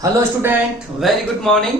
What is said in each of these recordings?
Hello student, very good morning.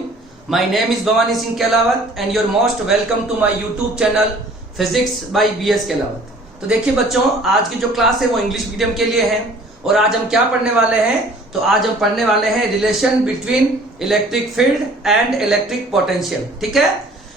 My name is Bhavani Singh Kelawat and you're most welcome to my YouTube channel Physics by BS Kelawat. तो देखिए बच्चों, आज की जो class है वो इंग्लिश मीडियम के लिए है और आज हम क्या पढ़ने वाले हैं, तो आज हम पढ़ने वाले हैं relation between electric field and electric potential. ठीक है,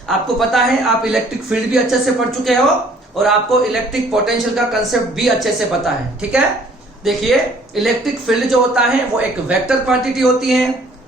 आपको पता है आप इलेक्ट्रिक फील्ड भी अच्छे से पढ़ चुके हो और आपको इलेक्ट्रिक पोटेंशियल का कंसेप्ट भी अच्छे से पता है। ठीक है, देखिए इलेक्ट्रिक फील्ड जो होता है वो एक वेक्टर क्वांटिटी होती है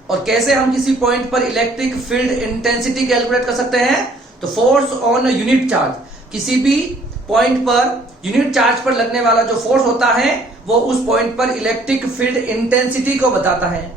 और कैसे हम किसी पॉइंट पर इलेक्ट्रिक फील्ड इंटेंसिटी कैलकुलेट कर सकते हैं, तो फोर्स ऑन यूनिट चार्ज, किसी भी पॉइंट पर यूनिट चार्ज पर लगने वाला जो फोर्स होता है वो उस पॉइंट पर इलेक्ट्रिक फील्ड इंटेंसिटी को बताता है।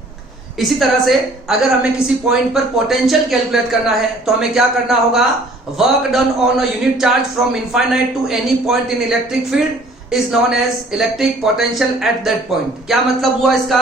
इसी तरह से अगर हमें किसी पॉइंट पर पोटेंशियल कैलकुलेट करना है तो हमें क्या करना होगा, work done on a unit charge from infinite to any point in electric field is known as electric potential at that point. क्या मतलब हुआ इसका,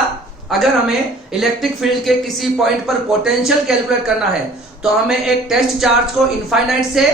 अगर हमें इलेक्ट्रिक फील्ड के किसी पॉइंट पर पोटेंशियल कैलकुलेट करना है तो हमें एक टेस्ट चार्ज को इनफाइनाइट से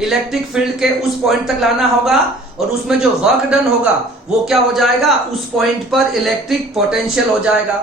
इलेक्ट्रिक फील्ड के उस पॉइंट तक लाना होगा और उसमें जो वर्क डन होगा वो क्या हो जाएगा, उस पॉइंट पर इलेक्ट्रिक पोटेंशियल हो जाएगा।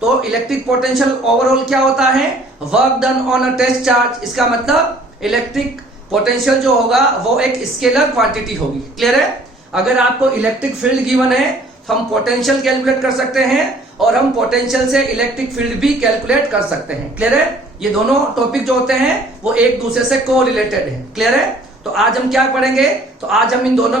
तो इलेक्ट्रिक पोटेंशियल ओवरऑल क्या होता है, work done on a test charge. इसका मतलब इलेक्ट्रिक पोटेंशियल जो होगा वो एक स्केलर क्वांटिटी होगी। क्लियर है, अगर आपको इलेक्ट्रिक फील्ड गिवन है तो हम पोटेंशियल कैलकुलेट कर सकते हैं और हम पोटेंशियल से इलेक्ट्रिक फील्ड भी कैलकुलेट कर सकते हैं। क्लियर है, ये दोनों टॉपिक जो होते हैं वो एक दूसरे से को रिलेटेड है। क्लियर है, तो आज हम क्या पढ़ेंगे, तो आज हम इन दोनों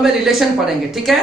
में रिलेशन पढ़ेंगे। ठीक है,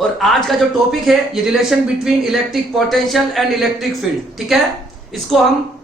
और आज का जो टॉपिक है ये relation between electric potential and electric field. ठीक है, इसको हम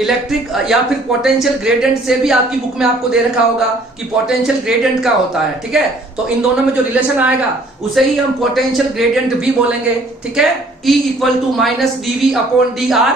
इलेक्ट्रिक या फिर पोटेंशियल ग्रेडियंट से भी आपकी बुक में आपको दे रखा होगा कि पोटेंशियल ग्रेडियंट का होता है। ठीक है, तो इन दोनों में जो रिलेशन आएगा उसे ही हम पोटेंशियल ग्रेडियंट भी बोलेंगे। ठीक है, E equal to minus dV upon dr,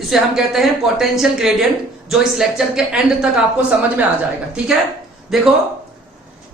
इसे हम कहते हैं पोटेंशियल ग्रेडियंट, जो इस लेक्चर के एंड तक आपको समझ में आ जाएगा। ठीक है, देखो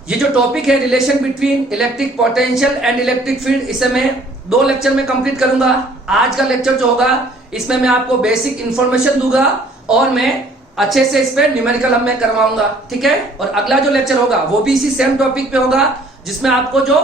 ये जो टॉपिक है relation between electric potential and electric field, इसे मैं 2 लेक्चर में कंप्लीट करूंगा। आज का लेक्चर जो होगा इसमें मैं आपको बेसिक इंफॉर्मेशन दूंगा और मैं अच्छे से इस पे न्यूमेरिकल हम मैं करवाऊंगा। ठीक है, और अगला जो लेक्चर होगा वो भी इसी सेम टॉपिक पे होगा जिसमें आपको जो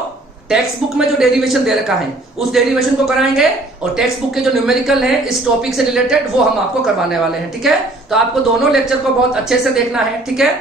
टेक्स्ट बुक में जो डेरिवेशन दे रखा है उस डेरिवेशन को कराएंगे और टेक्स्ट बुक के जो न्यूमेरिकल है इस टॉपिक से रिलेटेड वो हम आपको करवाने वाले हैं। ठीक है, तो आपको दोनों लेक्चर को बहुत अच्छे से देखना है। ठीक है,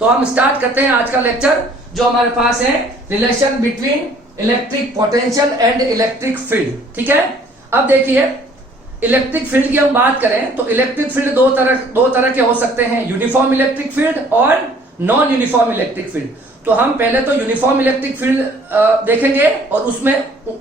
तो हम स्टार्ट करते हैं आज का लेक्चर जो हमारे पास है relation between electric potential and electric field. ठीक है, अब देखिए इलेक्ट्रिक फील्ड की हम बात करें तो इलेक्ट्रिक फील्ड दो तरह के हो सकते हैं, यूनिफॉर्म इलेक्ट्रिक फील्ड और नॉन यूनिफॉर्म इलेक्ट्रिक फील्ड। तो हम पहले तो यूनिफॉर्म इलेक्ट्रिक फील्ड देखेंगे और उसमें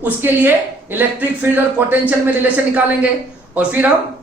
उसके लिए इलेक्ट्रिक फील्ड और पोटेंशियल में रिलेशन निकालेंगे और फिर हम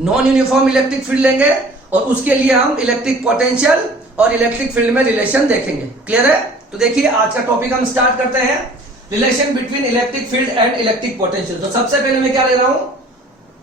नॉन यूनिफॉर्म इलेक्ट्रिक फील्ड लेंगे और उसके लिए हम इलेक्ट्रिक पोटेंशियल और इलेक्ट्रिक फील्ड में रिलेशन देखेंगे। क्लियर है, तो देखिए आज का टॉपिक हम स्टार्ट करते हैं, relation between electric field and electric potential. तो सबसे पहले मैं क्या ले रहा हूं,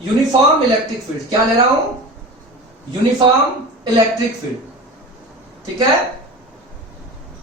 यूनिफॉर्म इलेक्ट्रिक फील्ड। क्या ले रहा हूं, यूनिफॉर्म इलेक्ट्रिक फील्ड। ठीक है,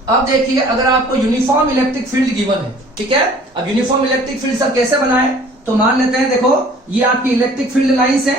अब देखिए अगर आपको यूनिफॉर्म इलेक्ट्रिक फील्ड गिवन है, ठीक है, अब यूनिफॉर्म इलेक्ट्रिक फील्ड सब कैसे बनाए, तो मान लेते हैं देखो ये आपकी इलेक्ट्रिक फील्ड लाइंस है।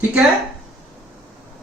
ठीक है,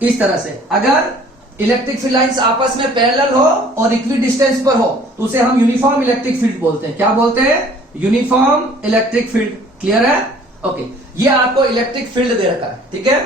इस तरह से अगर इलेक्ट्रिक फील्ड लाइंस आपस में पैरेलल हो और इक्वी डिस्टेंस पर हो तो उसे हम यूनिफॉर्म इलेक्ट्रिक फील्ड बोलते हैं। क्या बोलते हैं, यूनिफॉर्म इलेक्ट्रिक फील्ड। क्लियर है, ओके, ये आपको इलेक्ट्रिक फील्ड दे रखा है। ठीक है,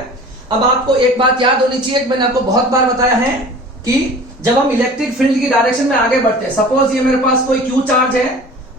अब आपको एक बात याद होनी चाहिए, मैंने आपको बहुत बार बताया है कि जब हम इलेक्ट्रिक फील्ड की डायरेक्शन में आगे बढ़ते हैं, सपोज ये मेरे पास कोई क्यू चार्ज है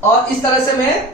और इस तरह से मैं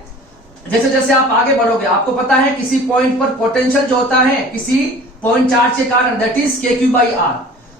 जैसे जैसे आप आगे बढ़ोगे आपको पता है किसी पॉइंट पर पोटेंशियल जो होता है किसी पॉइंट चार्ज के कारण दैट इज KQ/R।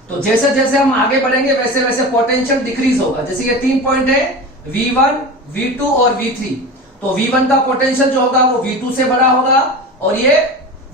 तो जैसे जैसे हम आगे बढ़ेंगे वैसे वैसे पोटेंशियल डिक्रीज होगा। जैसे ये 3 पॉइंट है V1, V2 और V3, तो V1 का पोटेंशियल जो होगा वो V2 से बड़ा होगा और ये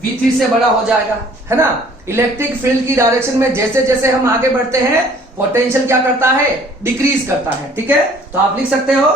V3 से बड़ा हो जाएगा, है ना। इलेक्ट्रिक फील्ड की डायरेक्शन में जैसे जैसे हम आगे बढ़ते हैं पोटेंशियल क्या करता है, डिक्रीज करता है। ठीक है, तो आप लिख सकते हो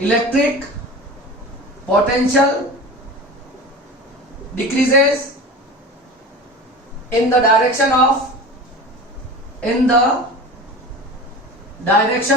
electric potential decreases in the direction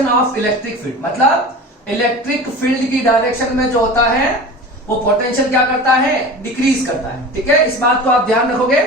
of electric field. मतलब इलेक्ट्रिक फील्ड की डायरेक्शन में जो होता है वो पोटेंशियल क्या करता है, डिक्रीज करता है। ठीक है, इस बात को आप ध्यान रखोगे।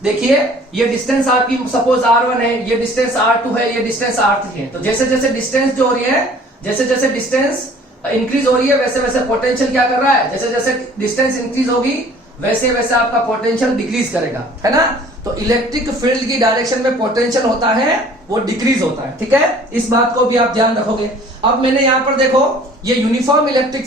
देखिए ये डिस्टेंस आपकी सपोज R1 है, ये डिस्टेंस R2 है, ये डिस्टेंस R3 है। तो जैसे जैसे डिस्टेंस जो हो रही है, जैसे जैसे डिस्टेंस इंक्रीज हो रही है वैसे वैसे पोटेंशियल क्या कर रहा है, जैसे जैसे डिस्टेंस इंक्रीज होगी वैसे वैसे आपका पोटेंशियल डिक्रीज करेगा, है ना। तो इलेक्ट्रिक फील्ड की डायरेक्शन में पोटेंशियल होता है वो डिक्रीज होता है, ठीक है। इस बात को भी आप ध्यान रखोगे। अब मैंने यहाँ पर देखो ये यूनिफॉर्म इलेक्ट्रिक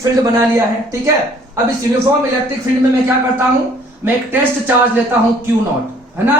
फील्ड बना लिया है, ठीक है। अब इस यूनिफॉर्म इलेक्ट्रिक फील्ड में मैं क्या करता हूं, मैं एक टेस्ट चार्ज लेता हूं Q0, है ना।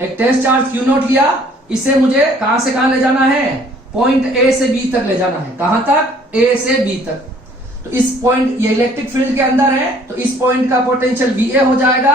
एक टेस्ट चार्ज Q0 लिया, इसे मुझे कहां से कहां ले जाना है, पॉइंट A से B तक ले जाना है। कहां तक, A से B तक। तो इस पॉइंट, ये इलेक्ट्रिक फील्ड के अंदर है, तो इस पॉइंट का पोटेंशियल VA हो जाएगा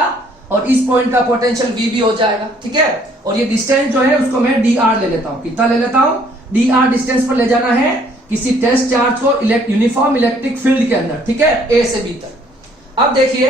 और इस पॉइंट का पोटेंशियल VB हो जाएगा, ठीक है। और ये डिस्टेंस जो है उसको मैं dr ले लेता हूं। कितना ले लेता हूं, dr डिस्टेंस पर ले जाना है किसी टेस्ट चार्ज को यूनिफॉर्म इलेक्ट्रिक फील्ड के अंदर, ठीक है, A से B तक। अब देखिए,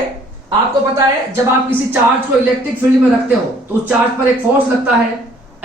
आपको पता है जब आप किसी चार्ज को इलेक्ट्रिक फील्ड में रखते हो तो उस चार्ज पर एक फोर्स लगता है,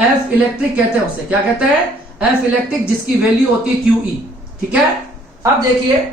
F इलेक्ट्रिक कहते हैं उसे। क्या कहते हैं, F इलेक्ट्रिक, जिसकी वैल्यू होती है QE, ठीक है। अब देखिए,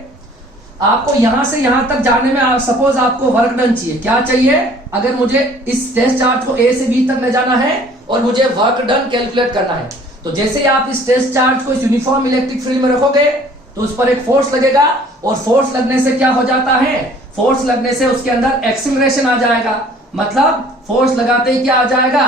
आपको यहां से यहां तक जाने में सपोज आपको वर्क डन चाहिए। क्या चाहिए, अगर मुझे इस टेस्ट चार्ज को A से B तक ले जाना है और मुझे वर्क डन कैलकुलेट करना है, तो जैसे ही आप इस टेस्ट चार्ज को इस यूनिफॉर्म इलेक्ट्रिक फील्ड में रखोगे तो उस पर एक फोर्स लगेगा, और फोर्स लगने से क्या हो जाता है, फोर्स लगने से उसके अंदर एक्सीलरेशन आ जाएगा। मतलब फोर्स लगाते ही क्या आ जाएगा,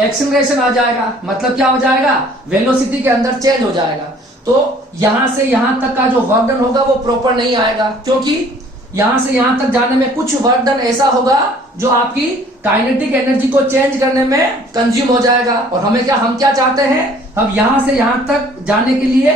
एक्सीलरेशन आ जाएगा। मतलब क्या हो जाएगा, वेलोसिटी के अंदर चेंज हो जाएगा। तो यहां से यहां तक का जो वर्क डन होगा वो प्रॉपर नहीं आएगा, क्योंकि यहां से यहां तक जाने में कुछ वर्क डन ऐसा होगा जो आपकी काइनेटिक एनर्जी को चेंज करने में कंज्यूम हो जाएगा। और हमें क्या, हम क्या चाहते हैं, हम यहां से यहां तक जाने के लिए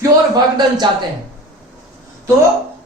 प्योर वर्क डन चाहते हैं। तो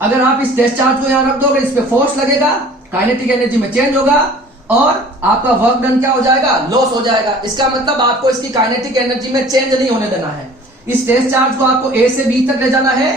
अगर आप इस टेस्ट चार्ज को यहां रख दोगे, इस पे फोर्स लगेगा, काइनेटिक एनर्जी में चेंज होगा और आपका वर्क डन क्या हो जाएगा, लॉस हो जाएगा। इसका मतलब आपको इसकी काइनेटिक एनर्जी में चेंज नहीं होने देना है। इस टेस्ट चार्ज को आपको A से B तक ले जाना है,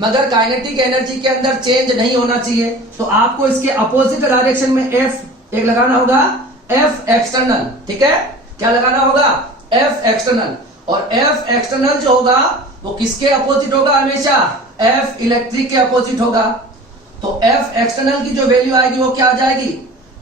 मगर काइनेटिक एनर्जी के अंदर चेंज नहीं होना चाहिए। तो आपको इसके अपोजिट डायरेक्शन में F एक लगाना होगा, F एक्सटर्नल, ठीक है। क्या लगाना होगा, F एक्सटर्नल। और F एक्सटर्नल जो होगा वो किसके अपोजिट होगा, हमेशा F इलेक्ट्रिक के अपोजिट होगा। तो F एक्सटर्नल की जो वैल्यू आएगी वो क्या आ जाएगी,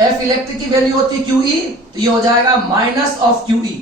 F इलेक्ट्रिक की वैल्यू होती है QE, तो ये हो जाएगा माइनस ऑफ QE।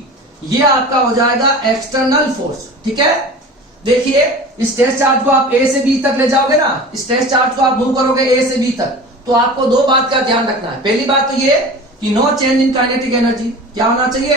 ये आपका हो जाएगा एक्सटर्नल फोर्स, ठीक है। देखिए, इस टेस्ट चार्ज को आप A से B तक ले जाओगे ना, इस टेस्ट चार्ज को आप मूव करोगे A से B तक, तो आपको दो बात का ध्यान रखना है। पहली बात तो ये कि no change in kinetic energy. क्या होना चाहिए,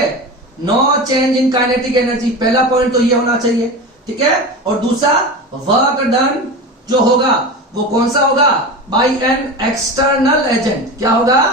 no change in kinetic energy. पहला पॉइंट तो ये होना चाहिए, ठीक है। और दूसरा, वर्क डन जो होगा वो कौन सा होगा, बाय एन एक्सटर्नल एजेंट। क्या होगा,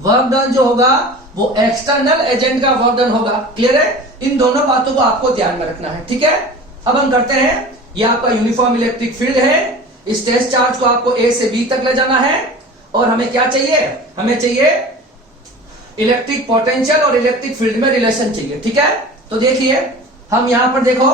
वर्क डन जो होगा वो एक्सटर्नल एजेंट का वर्क डन होगा। क्लियर है, इन दोनों बातों को आपको ध्यान में रखना है, ठीक है। अब हम करते हैं, ये आपका यूनिफॉर्म इलेक्ट्रिक फील्ड है, इस टेस्ट चार्ज को आपको A से B तक ले जाना है, और हमें क्या चाहिए, हमें चाहिए इलेक्ट्रिक पोटेंशियल और इलेक्ट्रिक फील्ड में रिलेशन चाहिए, ठीक है। तो देखिए, हम यहां पर देखो,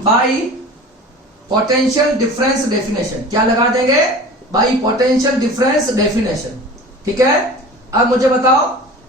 बाई पोटेंशियल डिफरेंस डेफिनेशन, क्या लगा देंगे, बाई पोटेंशियल डिफरेंस डेफिनेशन, ठीक है। अब मुझे बताओ,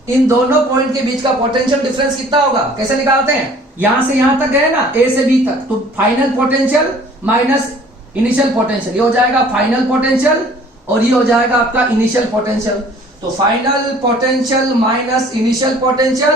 इन दोनों पॉइंट के बीच का पोटेंशियल डिफरेंस कितना होगा, कैसे निकालते हैं। यहां से यहां तक गए ना, A से B तक, तो final potential minus initial potential, ये हो जाएगा फाइनल पोटेंशियल और ये हो जाएगा आपका इनिशियल पोटेंशियल। तो final potential minus initial potential,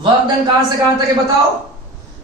work done कहां से कहां तक है बताओ,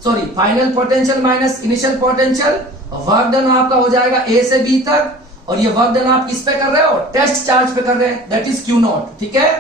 sorry, final potential minus initial potential, work done आपका हो जाएगा A से B तक, और ये वर्क डन आप किस पे कर रहे हो, टेस्ट चार्ज पे कर रहे हैं, दैट इज Q0, ठीक है।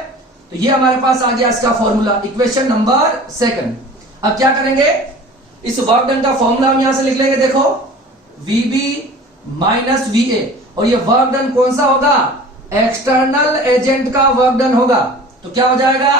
तो ये हमारे पास आ गया इसका फॉर्मूला, इक्वेशन नंबर 2। अब क्या करेंगे, इस वर्क डन का फॉर्मूला हम यहां से लिख लेंगे, देखो VB माइनस VA, और ये वर्क डन कौन सा होगा, एक्सटर्नल एजेंट का वर्क डन होगा। तो क्या हो जाएगा,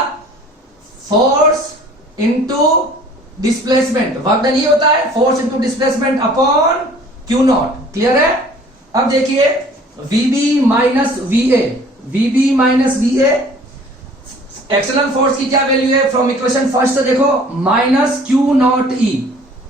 force into displacement. Work done ये होता है force into displacement upon Q0। Clear है। अब देखिए, VB minus VA, VB minus VA, external force की क्या वैल्यू है, फ्रॉम इक्वेशन फर्स्ट से देखो, minus Q0E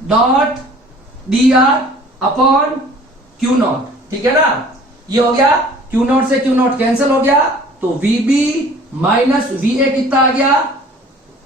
dot dr upon Q0, ठीक है ना। ये हो गया, Q0 से Q0 कैंसिल हो गया, तो VB माइनस VA कितना आ गया,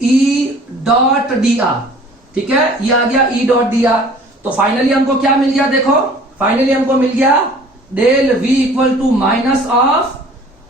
E डॉट dr, ठीक है, ये आ गया E डॉट dr। तो फाइनली हमको क्या मिल गया, देखो फाइनली हमको मिल गया del V equal to minus of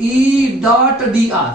E dot dr।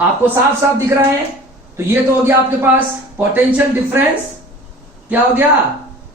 आपको साफ साफ दिख रहा है। तो ये तो हो गया आपके पास पोटेंशियल डिफरेंस, क्या हो गया,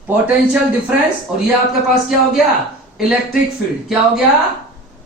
पोटेंशियल डिफरेंस, और ये आपके पास क्या हो गया, इलेक्ट्रिक फील्ड। क्या हो गया,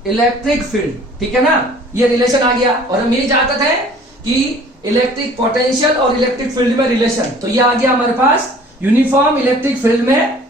इलेक्ट्रिक फील्ड, ठीक है ना। ये रिलेशन आ गया। और हम यही चाहते थे कि इलेक्ट्रिक पोटेंशियल और इलेक्ट्रिक फील्ड में रिलेशन, तो ये आ गया हमारे पास यूनिफॉर्म इलेक्ट्रिक फील्ड में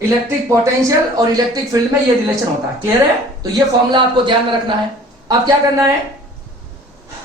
इलेक्ट्रिक पोटेंशियल और इलेक्ट्रिक फील्ड में ये रिलेशन होता है। क्लियर है? तो ये फॉर्मूला आपको ध्यान में रखना है। अब क्या करना है,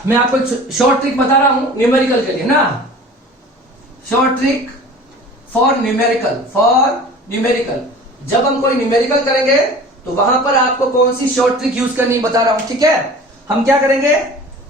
मैं आपको शॉर्ट ट्रिक बता रहा हूं न्यूमेरिकल के लिए ना, शॉर्ट ट्रिक फॉर न्यूमेरिकल। जब हम कोई न्यूमेरिकल करेंगे तो वहां पर आपको कौन सी शॉर्ट ट्रिक यूज करनी बता रहा हूं, ठीक है? हम क्या करेंगे,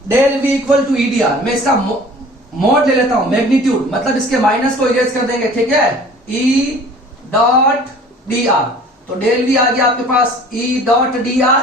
del V equal to EDR, मैं इसका मोड ले लेता हूं, मैग्नीट्यूड, मतलब इसके माइनस को इरेज कर देंगे, ठीक है? ई डॉट डी आर, तो डेल वी आ गया आपके पास ई डॉट डी आर,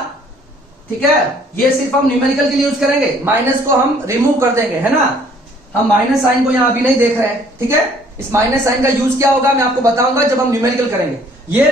ठीक है? ये सिर्फ हम न्यूमेरिकल के लिए यूज करेंगे, माइनस को हम रिमूव कर देंगे, है ना? हम माइनस साइन को यहां अभी नहीं देख रहे हैं, ठीक है? इस माइनस साइन का यूज क्या होगा मैं आपको बताऊंगा जब हम न्यूमेरिकल करेंगे। ये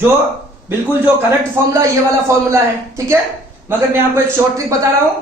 जो बिल्कुल जो करेक्ट फॉर्मूला ये वाला फॉर्मूला है, ठीक है? मगर मैं आपको एक शॉर्ट ट्रिक बता रहा हूं,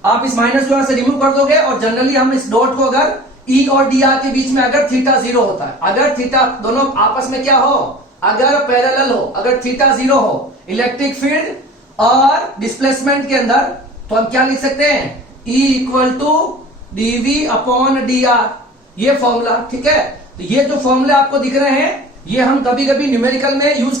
आप इस माइनस को यहां से रिमूव कर दोगे और जनरली हम इस डॉट को अगर ई और डी आर के बीच में अगर थीटा 0 होता है, अगर थीटा दोनों आपस में क्या हो, अगर पैरेलल हो, अगर थीटा 0 हो इलेक्ट्रिक फील्ड और डिस्प्लेसमेंट के अंदर, तो हम क्या लिख सकते हैं, E equal to D V upon D R, ये फॉर्मूला, ठीक है? तो ये जो फॉर्मूले आपको दिख रहे हैं ये हम कभी कभी न्यूमेरिकल में यूज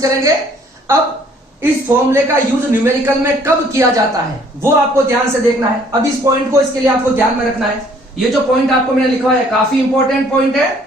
करेंगे। अब इस फॉर्मूले का यूज न्यूमेरिकल में कब किया जाता है वो आपको ध्यान से देखना है। अब इस पॉइंट को इसके लिए आपको ध्यान में रखना है। ये जो पॉइंट आपको मैंने लिखा है काफी इंपॉर्टेंट पॉइंट है,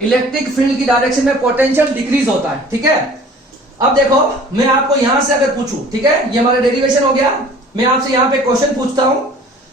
इलेक्ट्रिक फील्ड की डायरेक्शन में पोटेंशियल डिक्रीज होता है, ठीक है? अब देखो मैं आपको यहां से अगर पूछूं, ठीक है, ये हमारा डेरिवेशन हो गया, मैं आपसे यहां पे क्वेश्चन पूछता हूं,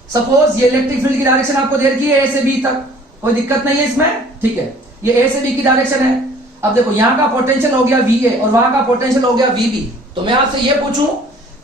सपोज ये इलेक्ट्रिक फील्ड की डायरेक्शन आपको दे रखी है ए से बी तक, कोई दिक्कत नहीं है इसमें, ठीक है? ये ए से बी की डायरेक्शन है। अब देखो यहां का पोटेंशियल हो गया वीए और वहां का पोटेंशियल हो गया वीबी, तो मैं आपसे ये पूछूं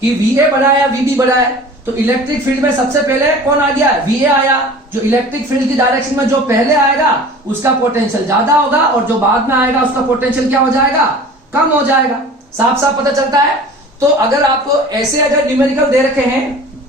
कि वीए बड़ा है या वीबी बड़ा है, तो इलेक्ट्रिक फील्ड में सबसे पहले कौन आ गया, वीए आया। जो इलेक्ट्रिक फील्ड की डायरेक्शन में जो पहले आएगा उसका पोटेंशियल ज्यादा होगा और जो बाद में आएगा उसका पोटेंशियल क्या हो जाएगा, कम हो जाएगा। साफ साफ पता चलता है। तो अगर आपको ऐसे अगर न्यूमेरिकल दे रखे हैं,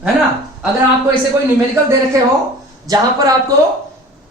है ना, अगर आपको ऐसे कोई न्यूमेरिकल दे रखे हो जहां पर आपको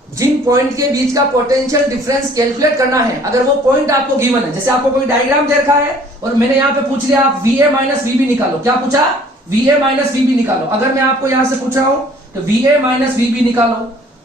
जिन पॉइंट के बीच का पोटेंशियल डिफरेंस कैलकुलेट करना है, अगर वो पॉइंट आपको गिवन है, जैसे आपको कोई डायग्राम दे रखा है और मैंने यहाँ पे पूछ लिया आप VA माइनस VB निकालो, क्या पूछा, VA माइनस VB निकालो। अगर मैं आपको यहां से पूछ रहा हूं तो VA माइनस VB निकालो,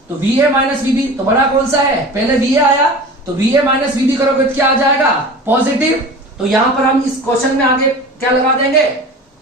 तो VA माइनस VB तो बड़ा कौन सा है, पहले VA आया, तो VA माइनस VB करोगे तो क्या आ जाएगा, पॉजिटिव। तो यहां पर हम इस क्वेश्चन में आगे क्या लगा देंगे,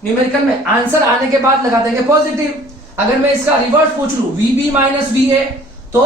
न्यूमेरिकल में आंसर आने के बाद लगा देंगे पॉजिटिव। अगर मैं इसका रिवर्स पूछ लू VB माइनस VA, तो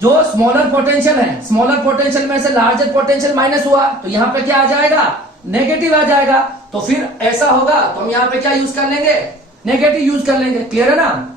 जो स्मॉलर पोटेंशियल है, स्मॉलर पोटेंशियल में से लार्जर पोटेंशियल माइनस हुआ, तो यहां पे क्या आ जाएगा, नेगेटिव आ जाएगा। तो फिर ऐसा होगा तो हम यहां पे क्या यूज कर लेंगे, नेगेटिव यूज कर लेंगे। क्लियर है ना?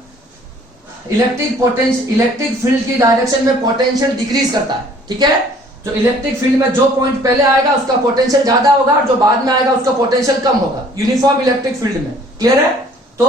इलेक्ट्रिक फील्ड की डायरेक्शन में पोटेंशियल डिक्रीज करता है, ठीक है? जो इलेक्ट्रिक फील्ड में जो पॉइंट पहले आएगा उसका पोटेंशियल ज्यादा होगा और जो बाद में आएगा उसका पोटेंशियल कम होगा, यूनिफॉर्म इलेक्ट्रिक फील्ड में। क्लियर है? तो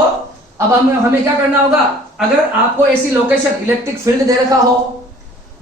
अब हमें क्या करना होगा, अगर आपको ऐसी लोकेशन इलेक्ट्रिक फील्ड दे रखा हो,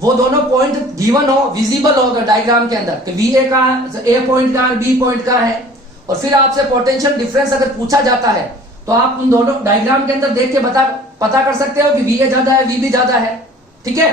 वो दोनों पॉइंट गिवन हो, विजिबल हो अगर डायग्राम के अंदर कि VA का ए पॉइंट का बी पॉइंट का है, और फिर आपसे पोटेंशियल डिफरेंस अगर पूछा जाता है तो आप उन दोनों डायग्राम के अंदर देख के पता कर सकते हो कि VA ज्यादा है VB ज्यादा है, ठीक है?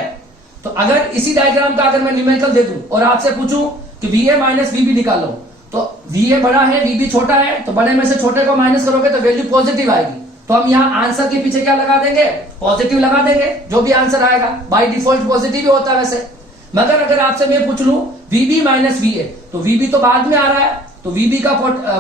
तो अगर इसी डायग्राम का अगर मैं न्यूमेरिकल दे दूं और आपसे पूछूं कि VA माइनस VB निकालो, तो VA बड़ा है VB छोटा है, तो बड़े में से छोटे को माइनस करोगे तो वैल्यू पॉजिटिव आएगी। तो हम यहाँ आंसर के पीछे क्या लगा देंगे, पॉजिटिव लगा देंगे, जो भी आंसर आएगा बाय डिफॉल्ट पॉजिटिव ही होता है वैसे। मगर अगर आपसे मैं पूछ लूं VB माइनस VA, तो VB तो बाद में आ रहा है, तो VB का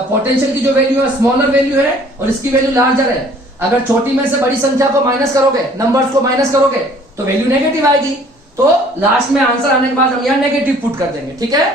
पोटेंशियल की जो वैल्यू है स्मॉलर वैल्यू है और इसकी वैल्यू लार्जर है। अगर छोटी में से बड़ी संख्या को माइनस करोगे, नंबर्स को माइनस करोगे, तो वैल्यू नेगेटिव आएगी। तो लास्ट में आंसर आने के बाद हम यहाँ नेगेटिव पुट कर देंगे, ठीक है?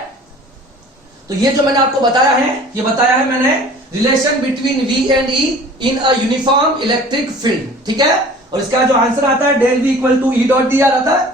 तो ये जो मैंने आपको बताया है, ये बताया है मैंने relation between V and E in a uniform electric field, ठीक है? और इसका जो आंसर आता है del V equal to E dot D R आता है,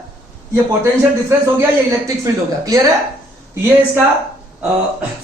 ये पोटेंशियल डिफरेंस हो गया, ये इलेक्ट्रिक फील्ड हो गया। क्लियर है? ये इसका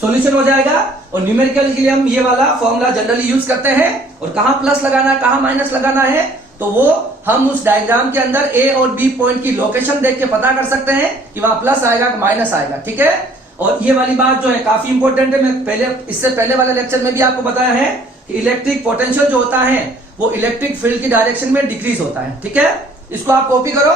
सॉल्यूशन हो जाएगा। और न्यूमेरिकल के लिए हम ये वाला फॉर्मूला जनरली यूज करते हैं, और कहां प्लस लगाना है कहां माइनस लगाना है तो वो हम उस डायग्राम के अंदर A और B पॉइंट की लोकेशन देख के पता कर सकते हैं कि वहां प्लस आएगा कि माइनस आएगा, ठीक है? और ये वाली बात जो है काफी इंपॉर्टेंट है, मैं इससे पहले वाले लेक्चर में भी आपको बताया है कि इलेक्ट्रिक पोटेंशियल जो होता है वो इलेक्ट्रिक फील्ड की डायरेक्शन में डिक्रीज होता है, ठीक है? इसको आप कॉपी करो,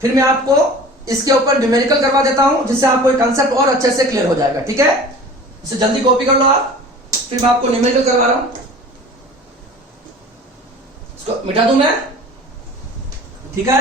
फिर मैं आपको इसके ऊपर न्यूमेरिकल करवा देता हूं जिससे आपको एक कंसेप्ट और अच्छे से क्लियर हो जाएगा, ठीक है? इसे जल्दी कॉपी कर लो आप, फिर मैं आपको न्यूमेरिकल करवा रहा हूं। इसको मिटा दूं मैं, ठीक है,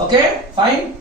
ओके फाइन।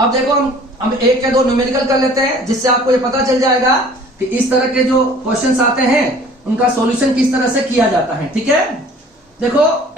अब देखो हम एक या दो न्यूमेरिकल कर लेते हैं, जिससे आपको ये पता चल जाएगा कि इस तरह के जो क्वेश्चंस आते हैं उनका सॉल्यूशन किस तरह से किया जाता है, ठीक है। देखो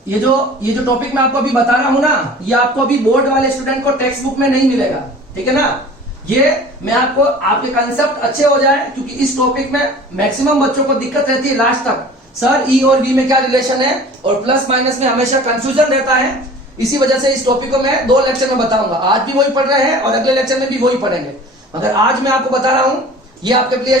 ये जो टॉपिक मैं आपको अभी बता रहा हूं ना, ये आपको अभी बोर्ड वाले स्टूडेंट को टेक्स्ट बुक में नहीं मिलेगा, ठीक है ना। ये मैं आपको आपके कंसेप्ट अच्छे हो जाए, क्योंकि इस टॉपिक में मैक्सिमम बच्चों को दिक्कत रहती है लास्ट तक, सर ई और वी में क्या रिलेशन है, और प्लस माइनस में हमेशा कंफ्यूजन रहता है। इसी वजह से इस टॉपिक को मैं 2 लेक्चर में बताऊंगा, आज भी वही पढ़ रहे हैं और अगले लेक्चर में भी वही पढ़ेंगे। मगर आज मैं आपको बता रहा हूं, ये आपके लिए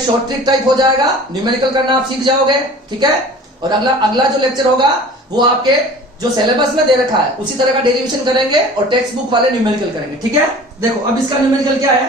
शॉर्ट ट्रिक टाइप हो जाएगा, न्यूमेरिकल करना आप सीख जाओगे, ठीक है। और अगला जो लेक्चर होगा वो आपके जो सिलेबस में दे रखा है उसी तरह का डेरिवेशन करेंगे और टेक्स्ट बुक वाले न्यूमेरिकल करेंगे, ठीक है। देखो अब इसका न्यूमेरिकल क्या है।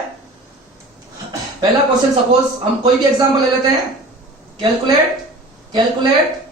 पहला क्वेश्चन, सपोज हम कोई भी एग्जांपल ले लेते हैं, calculate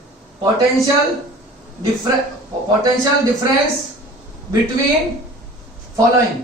potential difference between following.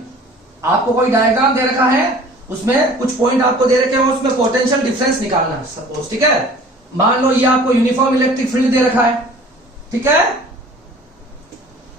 आपको कोई डायग्राम दे रखा है, उसमें कुछ पॉइंट आपको दे रखे हैं, उसमें पोटेंशियल डिफरेंस निकालना है सपोज, ठीक है। मान लो ये आपको यूनिफॉर्म इलेक्ट्रिक फील्ड दे रखा है, ठीक है,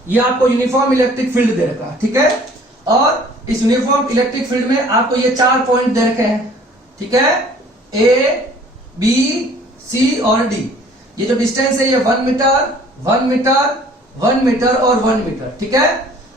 ये आपको यूनिफॉर्म इलेक्ट्रिक फील्ड दे रखा है, ठीक है। और इस यूनिफॉर्म इलेक्ट्रिक फील्ड में आपको ये 4 पॉइंट दे रखे हैं, ठीक है, ए बी सी और डी। ये जो डिस्टेंस है ये 1 मीटर 1 मीटर 1 मीटर और 1 मीटर, ठीक है।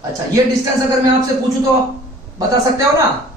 अच्छा, ये डिस्टेंस अगर मैं आपसे पूछूं तो आप बता सकते हो ना।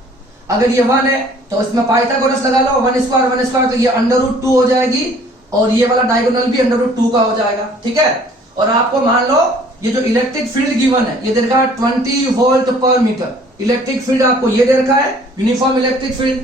अगर ये 1 है तो इसमें पाइथागोरस लगा लो, 1 स्क्वायर, तो ये √2 हो जाएगी, और ये वाला डायगोनल भी √2 का हो जाएगा, ठीक है। और आपको मान लो ये जो इलेक्ट्रिक फील्ड गिवन है ये दे रखा है 20 वोल्ट पर मीटर। इलेक्ट्रिक फील्ड आपको ये दे रखा है, यूनिफॉर्म इलेक्ट्रिक फील्ड,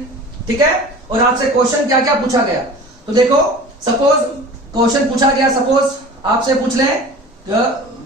ठीक है। और आपसे क्वेश्चन क्या क्या पूछा गया, तो देखो सपोज क्वेश्चन पूछा गया, सपोज आपसे पूछ ले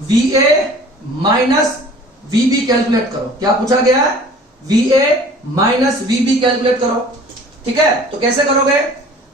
VA माइनस VB कैलकुलेट करो। क्या पूछा गया है, VA माइनस VB कैलकुलेट करो, ठीक है। तो कैसे करोगे,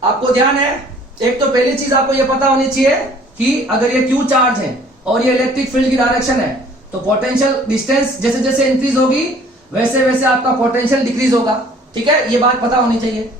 आपको ध्यान है, एक तो पहली चीज आपको यह पता होनी चाहिए कि अगर ये Q चार्ज है और ये इलेक्ट्रिक फील्ड की डायरेक्शन है, तो पोटेंशियल डिस्टेंस जैसे जैसे इंक्रीज होगी वैसे वैसे आपका पोटेंशियल डिक्रीज होगा, ठीक है। ये बात पता होनी चाहिए।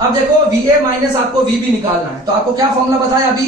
अब देखो VA माइनस आपको VB निकालना है, तो आपको क्या फॉर्मूला बताया अभी,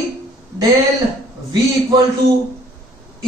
del V equal to E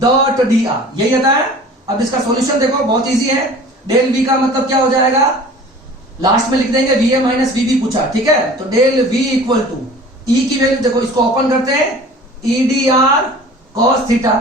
dot dr, यही आता है। अब इसका सॉल्यूशन देखो बहुत इजी है। डेल V का मतलब क्या हो जाएगा, लास्ट में लिख देंगे VA माइनस VB पूछा, ठीक है। तो del V equal to E की वैल्यू देखो, इसको ओपन करते हैं, EDR cos थीटा,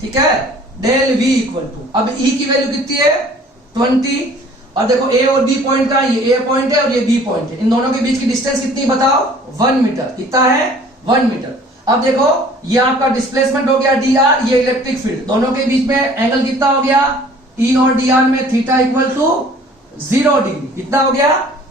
ठीक है। डेल V इक्वल टू, अब E की वैल्यू कितनी है 20, और देखो A और B पॉइंट का, ये A पॉइंट है और ये B पॉइंट है, इन दोनों के बीच की डिस्टेंस कितनी बताओ, 1 मीटर। कितना है, 1 मीटर। अब देखो ये आपका डिस्प्लेसमेंट हो गया dr, ये इलेक्ट्रिक फील्ड, दोनों के बीच में एंगल कितना हो गया, E और dr में थीटा इक्वल टू 0 डिग्री। कितना हो गया,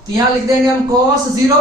तो यहां लिख देंगे हम cos 0,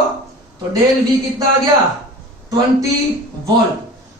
तो डेल V कितना आ गया 20 वोल्ट।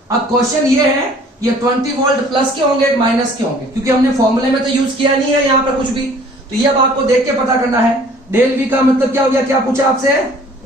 अब क्वेश्चन ये है, ये 20 वोल्ट प्लस के होंगे माइनस के होंगे, क्योंकि हमने फॉर्मूले में तो यूज किया नहीं है यहाँ पर कुछ भी, तो ये अब आपको देख के पता करना है। डेल V का मतलब क्या हो गया, क्या पूछा आपसे,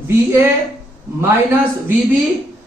VA minus VB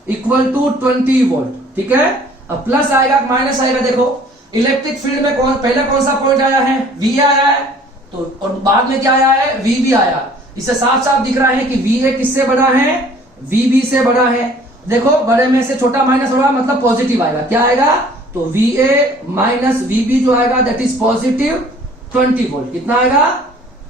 equal to 20 volt, ठीक है। अब प्लस आएगा माइनस आएगा, देखो इलेक्ट्रिक फील्ड में पहले कौन सा पॉइंट आया है, VA आया है, तो और बाद में क्या आया है, VB आया। इससे साफ साफ दिख रहा है कि VA किससे बड़ा है, VB से बड़ा है। देखो बड़े में से छोटा माइनस हो रहा मतलब पॉजिटिव आएगा, क्या आएगा, तो VA माइनस VB जो आएगा दैट इज पॉजिटिव 20 वोल्ट। कितना आएगा,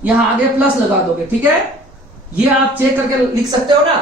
यहां आगे प्लस लगा दोगे, ठीक है। ये आप चेक करके लिख सकते हो ना।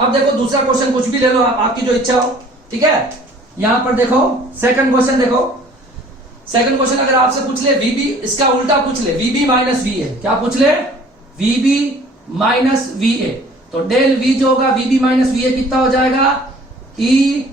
अब देखो दूसरा क्वेश्चन कुछ भी ले लो आप, आपकी जो इच्छा हो, ठीक है। यहां पर देखो सेकंड क्वेश्चन, देखो सेकंड क्वेश्चन अगर आपसे पूछ ले VB, इसका उल्टा पूछ ले VB माइनस VA, क्या पूछ ले, VB माइनस VA, तो डेल V जो होगा VB माइनस VA कितना हो जाएगा, E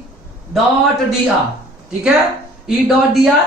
डॉट dr, ठीक है। E dot dr,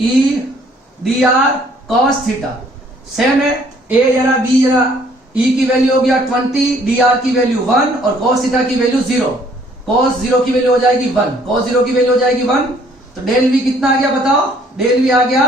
E dr cos theta, same है। A जरा B जरा, E की वैल्यू हो गया 20, dr की वैल्यू 1 और cos थीटा की वैल्यू 0। cos 0 की वैल्यू हो जाएगी 1, cos 0 की वैल्यू हो जाएगी 1, तो डेल V कितना आ गया बताओ, डेल V आ गया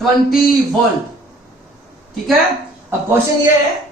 20 वोल्ट, ठीक है। अब क्वेश्चन ये है,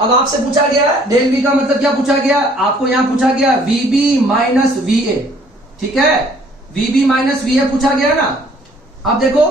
अब आपसे पूछा गया डेल V का मतलब क्या पूछा गया, आपको यहां पूछा गया VB माइनस VA, ठीक है। VB माइनस VA पूछा गया ना। अब देखो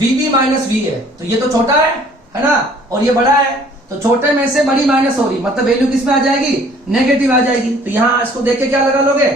VB माइनस VA, तो ये तो छोटा है ना, और ये बड़ा है, तो छोटे में से बड़ी माइनस हो रही, मतलब वैल्यू किस में आ जाएगी, नेगेटिव आ जाएगी। तो यहां इसको देख के क्या लगा लोगे,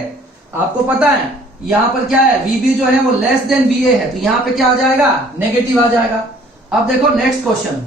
आपको पता है यहां पर क्या है, VB जो है वो लेस देन VA है, तो यहां पे क्या आ जाएगा, नेगेटिव आ जाएगा। अब देखो नेक्स्ट क्वेश्चन,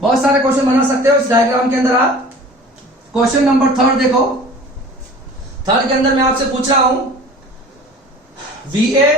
बहुत सारे क्वेश्चन बना सकते हो इस डायग्राम के अंदर आप। क्वेश्चन नंबर 3 देखो, 3 के अंदर मैं आपसे पूछ रहा हूं VA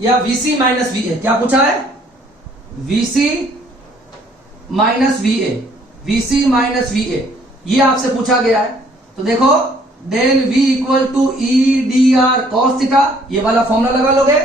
या VC माइनस VA, क्या पूछा है, VC minus VA, VC minus VA, ये आपसे पूछा गया है। तो देखो del V equal to EDR cos theta, ये वाला फॉर्मूला लगा लोगे।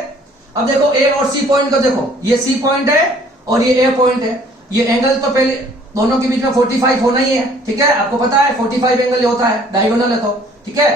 अब देखो A और C पॉइंट को देखो, ये C पॉइंट है और ये A पॉइंट है, ये एंगल तो पहले दोनों के बीच में 45 होना ही है, ठीक है, आपको पता है 45 एंगल होता है, डायगोनल है तो, ठीक है।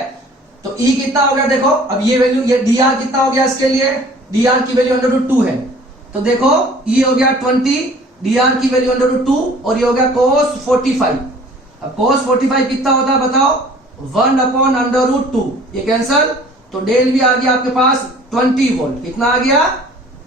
तो E कितना हो गया देखो, अब ये वैल्यू, ये DR कितना हो गया इसके लिए, DR की वैल्यू √2 है, तो देखो E हो गया 20, DR की वैल्यू √2 और ये हो गया cos 45। अब cos 45 कितना होता है बताओ, 1/√2, ये कैंसल, तो डेल भी आ गया आपके पास 20 वोल्ट, कितना आ गया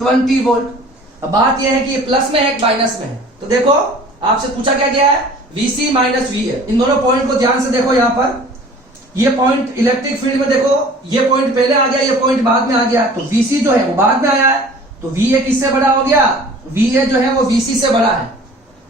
20 वोल्ट। अब बात यह है कि ये प्लस में है माइनस में है, तो देखो आपसे पूछा क्या गया है, VC माइनस VA, इन दोनों पॉइंट को ध्यान से देखो। यहां पर ये पॉइंट इलेक्ट्रिक फील्ड में देखो, ये पॉइंट पहले आ गया, ये पॉइंट बाद में आ गया, तो VC जो है वो बाद में आया है, तो VA किससे बड़ा हो गया, VA जो है वो VC से बड़ा है,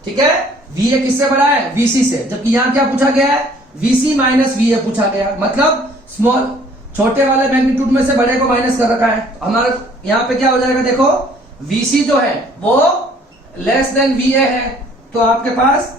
ठीक है, VA किससे बड़ा है, VC से। जबकि यहां क्या पूछा गया है, VC माइनस VA पूछा गया, मतलब स्मॉल, छोटे वाले मैग्नीट्यूड में से बड़े को माइनस कर रखा है। तो हमारा यहां पे क्या हो जाएगा देखो, VC जो है वो लेस देन VA है, तो आपके पास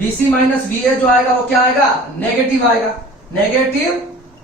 VC माइनस VA जो आएगा वो क्या आएगा, नेगेटिव आएगा, नेगेटिव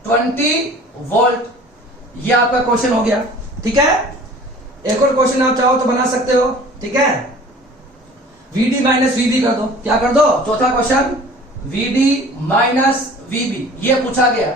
20 वोल्ट। ये आपका क्वेश्चन हो गया, ठीक है। एक और क्वेश्चन आप चाहो तो बना सकते हो, ठीक है, VD माइनस VB कर दो, क्या कर दो, चौथा क्वेश्चन VD माइनस VB, ये पूछा गया,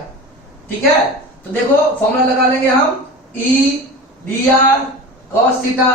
ठीक है। तो देखो फॉर्मूला लगा लेंगे हम, EDR cos थीटा।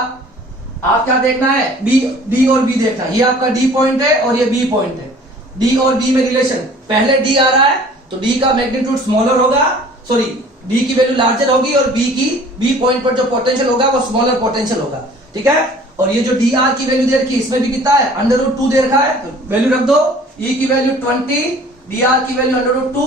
आप क्या देखना है, D और B देखना है, ये आपका D पॉइंट है और ये B पॉइंट है, D और B में रिलेशन, पहले D आ रहा है तो D का मैग्नीट्यूड स्मॉलर होगा, सॉरी D की वैल्यू लार्जर होगी और B पॉइंट पर जो पोटेंशियल होगा वो स्मॉलर पोटेंशियल होगा, ठीक है। और ये जो DR की वैल्यू दे रखी है, इसमें भी कितना है, √2 दे रखा है, तो वैल्यू रख दो, E की वैल्यू 20, DR की वैल्यू √2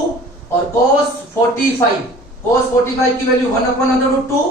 और cos 45 की वैल्यू 1/√2,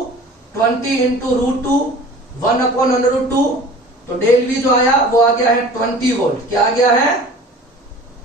20 इंटू √2, 1/√2, तो डेल V जो आया वो आ गया है 20 वोल्ट, क्या आ गया है,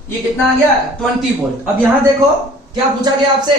ये कितना आ गया, 20 वोल्ट। अब यहां देखो क्या पूछा गया आपसे,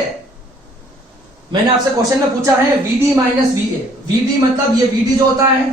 मैंने आपसे क्वेश्चन में पूछा है VD माइनस VA, VD मतलब ये VD जो होता है,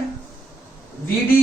VD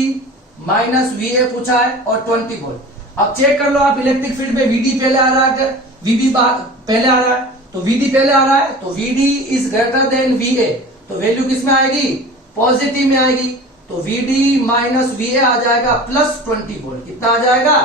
माइनस VA पूछा है और 20 वोल्ट। अब चेक कर लो आप इलेक्ट्रिक फील्ड में VD पहले आ रहा है, VB पहले आ रहा है, तो VD पहले आ रहा है, तो VD is greater than VA, तो वैल्यू किस में आएगी, पॉजिटिव में आएगी, तो VD माइनस VA आ जाएगा प्लस 20 वोल्ट, कितना आ जाएगा,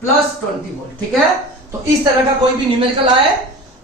प्लस 20 वोल्ट, ठीक है। तो इस तरह का कोई भी न्यूमेरिकल आए,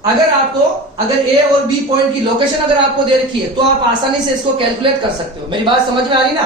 अगर A और B पॉइंट की लोकेशन अगर आपको दे रखी है तो आप आसानी से इसको कैलकुलेट कर सकते हो। मेरी बात समझ में आ रही ना,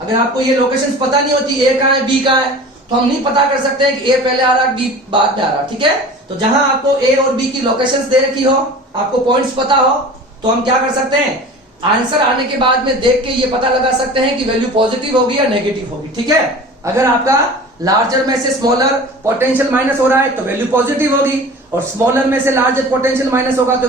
अगर आपको ये लोकेशंस पता नहीं होती A कहां है B कहां है, तो हम नहीं पता कर सकते हैं कि A पहले आ रहा है B बाद में आ रहा है, ठीक है। तो जहां आपको A और B की लोकेशंस दे रखी हो, आपको पॉइंट्स पता हो, तो हम क्या कर सकते हैं, आंसर आने के बाद में देख के ये पता लगा सकते हैं कि वैल्यू पॉजिटिव होगी या नेगेटिव होगी, ठीक है। अगर आपका लार्जर में से स्मॉलर पोटेंशियल माइनस हो रहा है तो वैल्यू पॉजिटिव होगी, और स्मॉलर में से लार्जर पोटेंशियल माइनस होगा तो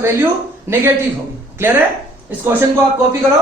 वैल्यू नेगेटिव होगी। क्लियर है, इस क्वेश्चन को आप कॉपी करो,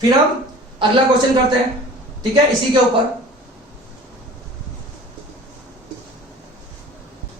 फिर हम अगला क्वेश्चन करते हैं, ठीक है, इसी के ऊपर।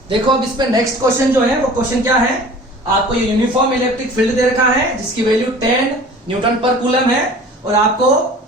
देखो अब इस पे नेक्स्ट क्वेश्चन जो है वो क्वेश्चन क्या है, आपको ये यूनिफॉर्म इलेक्ट्रिक फील्ड दे रखा है जिसकी वैल्यू 10 न्यूटन पर कूलम है, और आपको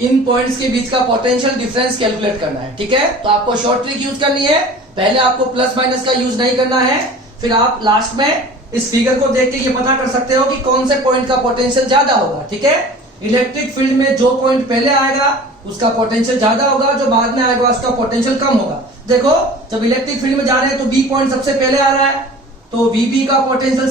इन पॉइंट्स के बीच का पोटेंशियल डिफरेंस कैलकुलेट करना है, ठीक है। तो आपको शॉर्ट ट्रिक यूज करनी है, पहले आपको प्लस माइनस का यूज नहीं करना है, फिर आप लास्ट में इस फिगर को देख के ये पता कर सकते हो कि कौन से पॉइंट का पोटेंशियल ज्यादा होगा, ठीक है। इलेक्ट्रिक फील्ड में जो पॉइंट पहले आएगा उसका पोटेंशियल ज्यादा होगा, जो बाद में आएगा उसका पोटेंशियल कम होगा। देखो जब इलेक्ट्रिक फील्ड में जा रहे हैं तो बी पॉइंट सबसे पहले आ रहा है, तो वीबी का पोटेंशियल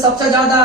सबसे ज्यादा,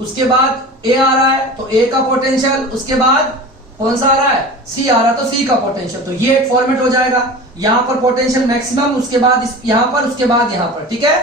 उसके बाद ए आ रहा है तो ए का पोटेंशियल, उसके बाद कौन सा आ रहा है, सी आ रहा है तो सी का पोटेंशियल। तो ये एक फॉर्मेट हो जाएगा, यहाँ पर पोटेंशियल मैक्सिमम, उसके बाद यहाँ पर, उसके बाद यहाँ पर, ठीक है।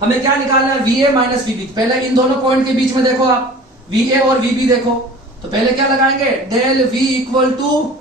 हमें क्या निकालना है, वीए माइनस वीबी। पहले इन दोनों पॉइंट के बीच में देखो आप, वीए और वीबी देखो, तो पहले क्या लगाएंगे, del V equal to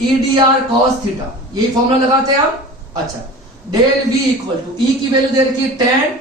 EDR cos theta, यही फॉर्मूला लगाते हैं हम। अच्छा, del V equal to E की वैल्यू दे रखी है 10,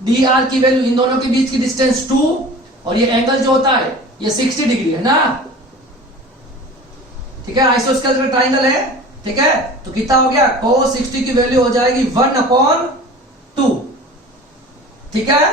डी आर की वैल्यू, इन दोनों के बीच की डिस्टेंस 2, और ये एंगल जो होता है ये 60 डिग्री है ना, ठीक है, आइसोस्केल का ट्राइंगल है, ठीक है, तो कितना हो गया, cos 60 की वैल्यू हो जाएगी 1/2, ठीक है,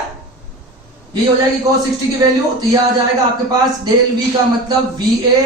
ये हो जाएगी cos 60 की वैल्यू, तो यह आ जाएगा आपके पास डेल वी का मतलब VA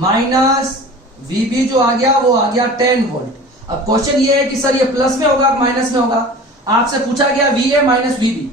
माइनस VB जो आ गया वो आ गया 10 वोल्ट। अब क्वेश्चन ये है कि सर ये प्लस में होगा माइनस में होगा, आपसे पूछा गया VA माइनस VB,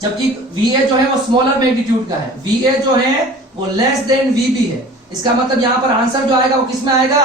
जबकि VA जो है वो स्मॉलर मैग्नीट्यूड का है, VA जो है वो लेस देन VB है, इसका मतलब यहां पर आंसर जो आएगा वो किस में आएगा,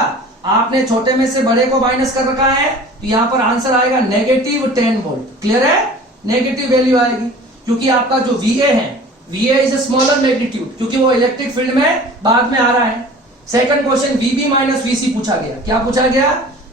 आपने छोटे में से बड़े को माइनस कर रखा है, तो यहां पर आंसर आएगा -10 वोल्ट। क्लियर है, नेगेटिव वैल्यू आएगी, क्योंकि आपका जो VA है, VA is a smaller magnitude, क्योंकि वो इलेक्ट्रिक फील्ड में बाद में आ रहा है। Second question VB minus VC पूछा गया, क्या पूछा गया,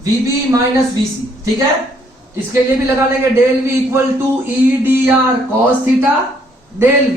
VB माइनस VC, ठीक है, इसके लिए भी लगा लेंगे del V equal to EDR cos theta del V,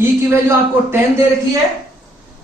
E की वैल्यू आपको 10 दे रखी है,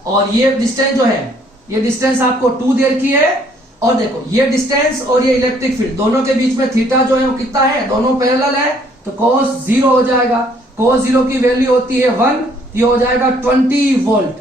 और ये डिस्टेंस जो है ये डिस्टेंस आपको 2 दे रखी है, और देखो ये डिस्टेंस और ये इलेक्ट्रिक फील्ड दोनों के बीच में थीटा जो है वो कितना है, दोनों पैरेलल है, तो cos 0 हो जाएगा, cos 0 की वैल्यू होती है 1, ये हो जाएगा 20 वोल्ट,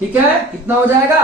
ठीक है, कितना हो जाएगा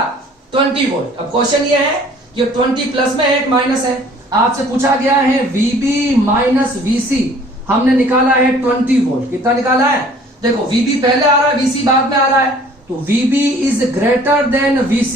20 वोल्ट। अब क्वेश्चन ये है कि 20 प्लस में है एक माइनस है, आपसे पूछा गया है VB माइनस VC, हमने निकाला है 20 वोल्ट, कितना निकाला है, देखो VB पहले आ रहा है VC बाद में आ रहा है, तो VB is greater than VC,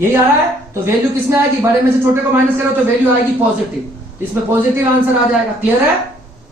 यही आ रहा है, तो वैल्यू किसमें आएगी, बड़े में से छोटे को माइनस करो तो वैल्यू आएगी पॉजिटिव, तो इसमें पॉजिटिव आंसर आ जाएगा। क्लियर है,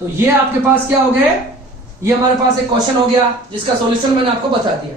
तो ये आपके पास क्या हो गए, ये हमारे पास एक क्वेश्चन हो गया जिसका सॉल्यूशन मैंने आपको बता दिया।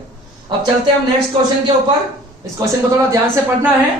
अब चलते हैं हम नेक्स्ट क्वेश्चन के ऊपर, इस क्वेश्चन को थोड़ा ध्यान से पढ़ना है।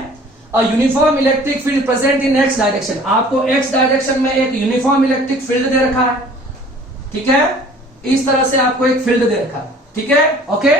अ uniform electric field present in x direction, आपको एक्स डायरेक्शन में एक यूनिफॉर्म इलेक्ट्रिक फील्ड दे रखा है, ठीक है, इस तरह से आपको एक फील्ड दे रखा है, ठीक है, ओके,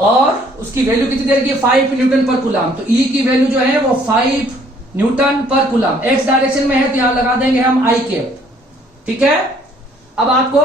और उसकी वैल्यू कितनी दे रखी है 5 न्यूटन पर कूलम, तो E की वैल्यू जो है वो 5 न्यूटन पर कूलम, एक्स डायरेक्शन में है तो यहां लगा देंगे हम I कैप, ठीक है। अब आपको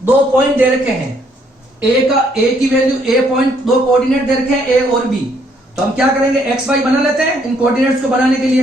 2 पॉइंट दे रखे हैं, A की वैल्यू A पॉइंट, 2 कोऑर्डिनेट दे रखे हैं A और B, तो हम क्या करेंगे x y बना लेते हैं, इन कोऑर्डिनेट्स को बनाने के लिए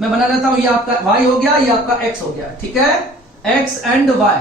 मैं बना लेता हूं, ये आपका y हो गया, ये आपका x हो गया, ठीक है, x एंड y।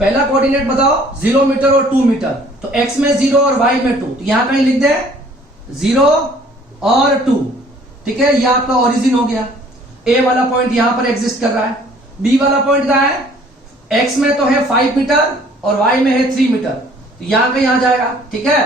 पहला कोऑर्डिनेट बताओ 0 मीटर और 2 मीटर, तो x में 0 और y में 2, तो यहां कहीं लिख दे 0 और 2, ठीक है, ये आपका ओरिजिन हो गया, A वाला पॉइंट यहां पर एग्जिस्ट कर रहा है, B वाला पॉइंट कहां है, x में तो है 5 मीटर और y में है 3 मीटर, तो यहां कहीं आ जाएगा, ठीक है,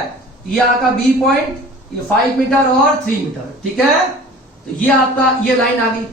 ये आपका B पॉइंट, ये 5 मीटर और 3 मीटर, ठीक है, तो ये आपका ये लाइन आ गई।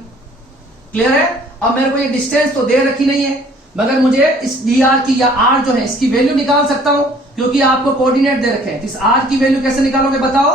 क्लियर है, अब मेरे को ये डिस्टेंस तो दे रखी नहीं है, मगर मुझे इस dr की या r जो है इसकी वैल्यू निकाल सकता हूं, क्योंकि आपको कोऑर्डिनेट दे रखे हैं, इस r की वैल्यू कैसे निकालोगे बताओ,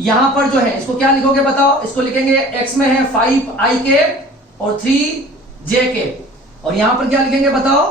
यहां पर जो है इसको क्या लिखोगे बताओ, इसको लिखेंगे x में है 5i कैप और 3j कैप, और यहां पर क्या लिखेंगे बताओ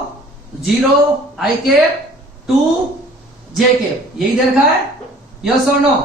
0i कैप 2j कैप, यही दे रखा है, यस और नो,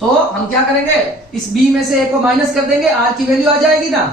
तो हम क्या करेंगे, इस b में से a को माइनस कर देंगे, r की वैल्यू आ जाएगी ना,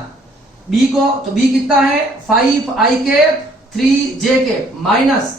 b को, तो b कितना है 5i cap 3j cap minus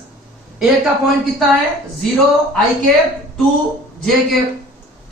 a का पॉइंट कितना है 0i कैप 2j कैप,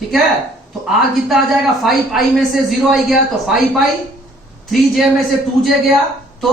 ठीक है, तो r कितना आ जाएगा 5i में से 0i गया तो 5i, 3j में से 2j गया तो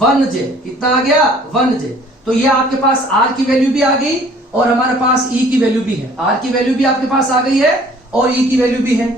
1j, कितना आ गया 1j, तो ये आपके पास r की वैल्यू भी आ गई और हमारे पास e की वैल्यू भी है, r की वैल्यू भी आपके पास आ गई है और e की वैल्यू भी है।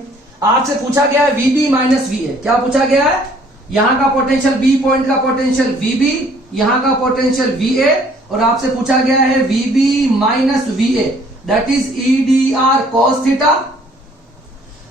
आपसे पूछा गया है VB माइनस VA, क्या पूछा गया है, यहां का पोटेंशियल B पॉइंट का पोटेंशियल VB, यहां का पोटेंशियल VA, और आपसे पूछा गया है VB minus VA, that is EDR cos theta.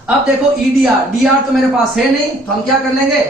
अब देखो dr तो मेरे पास है नहीं, तो हम क्या कर लेंगे,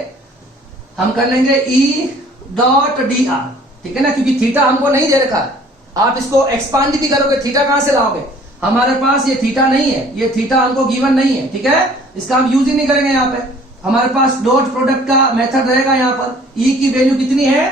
हम कर लेंगे E डॉट dr, ठीक है ना, क्योंकि थीटा हमको नहीं दे रखा है, आप इसको एक्सपांड भी करोगे थीटा कहां से लाओगे, हमारे पास ये थीटा नहीं है, ये थीटा हमको गिवन नहीं है, ठीक है, इसका हम यूज ही नहीं करेंगे, यहाँ पे हमारे पास डॉट प्रोडक्ट का मेथड रहेगा। यहाँ पर E की वैल्यू कितनी है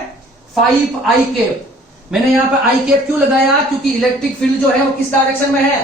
5i कैप, मैंने यहाँ पर i कैप क्यों लगाया, क्योंकि इलेक्ट्रिक फील्ड जो है वो किस डायरेक्शन में है,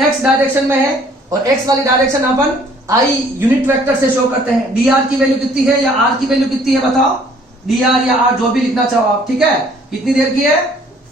x डायरेक्शन में है, और x वाली direction upon i unit vector से शो करते हैं। dr की वैल्यू कितनी है या r की वैल्यू कितनी है बताओ, dr या r जो भी लिखना चाहो आप, ठीक है, कितनी देर की है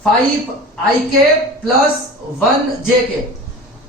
5i cap plus 1j cap,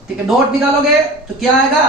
ठीक है, डॉट निकालोगे तो क्या आएगा,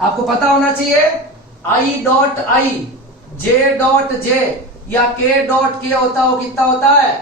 आपको पता होना चाहिए i dot i J dot जे या के डॉट के होता है वो कितना होता है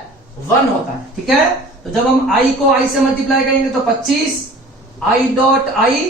1 होता है। ठीक है, तो जब हम आई को आई से मल्टीप्लाई करेंगे तो 25 आई डॉट आई,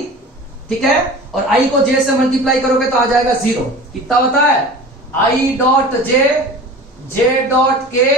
ठीक है, और आई को जे से मल्टीप्लाई करोगे तो आ जाएगा 0। कितना होता है आई डॉट जे डॉट के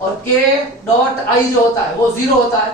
और के डॉट आई जो होता है वो 0 होता है।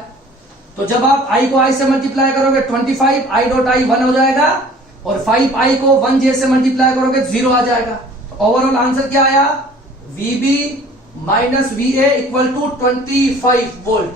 तो जब आप आई को आई से मल्टीप्लाई करोगे 25 आई डॉट आई 1 हो जाएगा और 5 आई को 1 जे से मल्टीप्लाई करोगे तो 0 आ जाएगा। तो ओवरऑल आंसर क्या आया VB minus VA equal to 25 volt.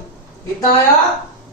कितना आया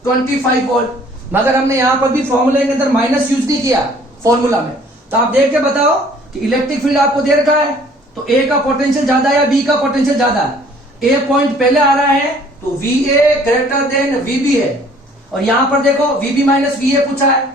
25 वोल्ट। मगर हमने यहां पर भी फॉर्मूले के अंदर माइनस यूज नहीं किया फॉर्मूला में। तो आप देख के बताओ कि इलेक्ट्रिक फील्ड आपको दे रखा है तो ए का पोटेंशियल ज्यादा है या बी का पोटेंशियल ज्यादा है। ए पॉइंट पहले आ रहा है तो VA ग्रेटर देन VB है और यहां पर देखो VB माइनस VA पूछा है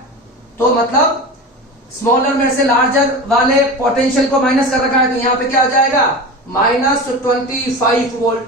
तो मतलब स्मॉलर में से लार्जर वाले पोटेंशियल को माइनस कर रखा है तो यहां पे क्या आ जाएगा -25 वोल्ट।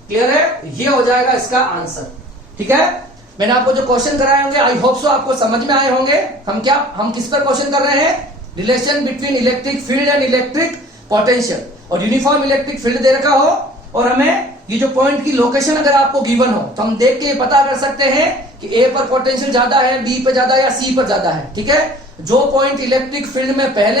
क्लियर है, ये हो जाएगा इसका आंसर। ठीक है, मैंने आपको जो क्वेश्चन कराए होंगे आई होप सो आपको समझ में आए होंगे। हम किस पर क्वेश्चन कर रहे हैं relation between electric field and electric potential और यूनिफॉर्म इलेक्ट्रिक फील्ड दे रखा हो और हमें ये जो पॉइंट की लोकेशन अगर आपको गिवन हो तो हम देख के पता कर सकते हैं कि ए पर पोटेंशियल ज्यादा है, बी पर ज्यादा या सी पर ज्यादा है। ठीक है, जो पॉइंट इलेक्ट्रिक फील्ड में पहले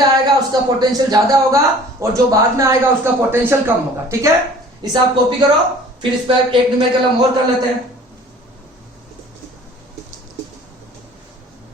आएगा उसका पोटेंशियल ज्यादा होगा और जो बाद में आएगा उसका पोटेंशियल कम होगा। ठीक है, इसे आप कॉपी करो, फिर इस पर एक न्यूमेरिकल हम और कर लेते हैं।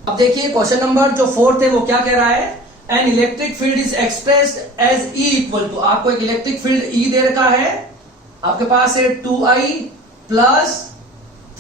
अब देखिए क्वेश्चन नंबर जो 4 है वो क्या कह रहा है an electric field is expressed as E equal to, आपको एक इलेक्ट्रिक फील्ड ई दे रखा है, आपके पास है 2i प्लस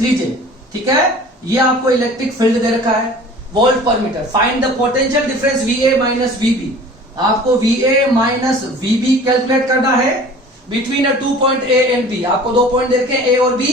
3j। ठीक है, ये आपको इलेक्ट्रिक फील्ड दे रखा है वोल्ट पर metre. Find the potential difference VA minus VB, आपको VA माइनस VB कैलकुलेट करना है between a 2 point A and B। आपको 2 पॉइंट दे रखे हैं A और B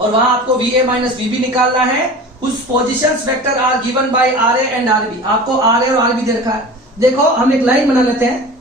और वहां आपको VA माइनस VB निकालना है। उस position vector R given by RA and RB, आपको RA और RB दे रखा है। देखो हम एक लाइन बना लेते हैं,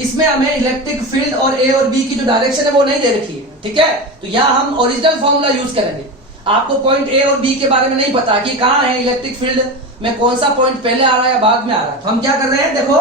इसमें हमें इलेक्ट्रिक फील्ड और A और B की जो डायरेक्शन है वो नहीं दे रखी है। ठीक है, तो यहां हम ओरिजिनल फॉर्मूला यूज करेंगे। आपको पॉइंट A और B के बारे में नहीं पता कि कहां है इलेक्ट्रिक फील्ड में, कौन सा पॉइंट पहले आ रहा है या बाद में आ रहा है। तो हम क्या कर रहे हैं, देखो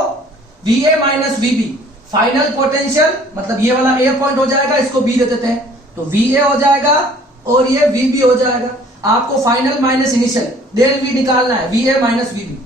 VA minus VB final potential, मतलब ये वाला A पॉइंट हो जाएगा, इसको B दे देते हैं तो VA हो जाएगा और ये VB हो जाएगा। आपको final minus initial del V निकालना है, VA माइनस VB।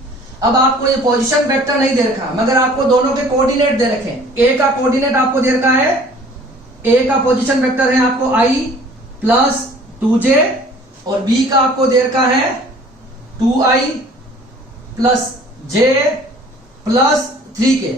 अब आपको ये पोजीशन वेक्टर नहीं दे रखा मगर आपको दोनों के कोऑर्डिनेट दे रखे हैं। A का कोऑर्डिनेट आपको दे रखा है, A का पोजीशन वेक्टर है आपको I प्लस 2j और B का आपको दे रखा है 2i plus j plus 3k।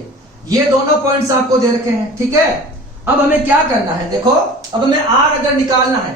ये दोनों पॉइंट्स आपको दे रखे हैं। ठीक है, अब हमें क्या करना है, देखो अब हमें R अगर निकालना है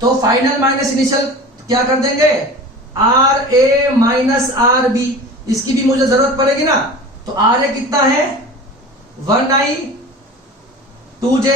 तो फाइनल माइनस इनिशियल क्या कर देंगे RA माइनस RB, इसकी भी मुझे जरूरत पड़ेगी ना। तो RA कितना है 1i 2j,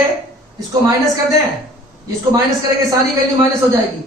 इसको माइनस कर दें, इसको माइनस करेंगे सारी वैल्यू माइनस हो जाएगी।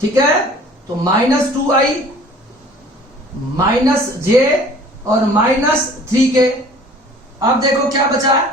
ठीक है, तो माइनस 2i माइनस j और माइनस 3k। अब देखो क्या बचा है,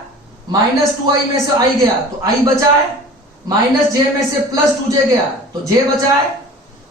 माइनस 2i में से i गया तो i बचा है, माइनस j में से प्लस 2j गया तो j बचा है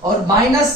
और माइनस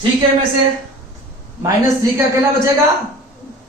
3k में से माइनस 3 का अकेला बचेगा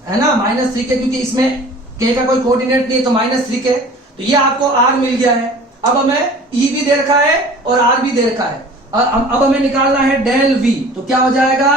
है ना, माइनस 3k, क्योंकि इसमें k का कोई कोऑर्डिनेट नहीं है तो माइनस 3k। तो ये आपको r मिल गया है। अब हमें E भी दे रखा है और R भी दे रखा है। अब हमें निकालना है डेल V, तो क्या हो जाएगा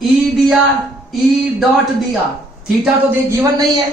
E dr, E dot dr। Theta तो गिवन नहीं है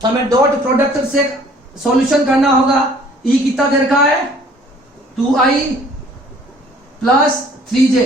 तो हमें डॉट प्रोडक्ट से सॉल्यूशन करना होगा। E कितना दे रखा है 2i plus 3j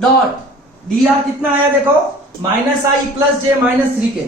dot dr कितना आया देखो minus i plus j minus 3k,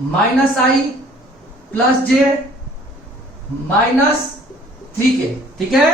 minus i plus j minus 3k। ठीक है,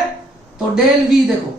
तो डेल V देखो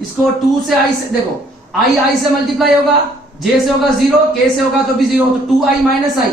इसको 2 से i से, देखो i से मल्टीप्लाई होगा, j से होगा 0, k से होगा तो भी 0, तो 2i माइनस i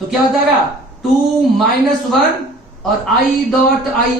तो क्या होता है 2 माइनस 1 और i डॉट i,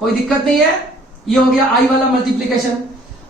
कोई दिक्कत नहीं है। ये हो गया i वाला मल्टीप्लीकेशन।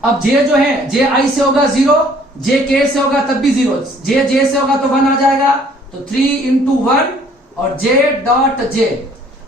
अब j जो है j i से होगा 0, j k से होगा तब भी 0, j से होगा तो 1 आ जाएगा, तो 3 इंटू 1 और j डॉट j।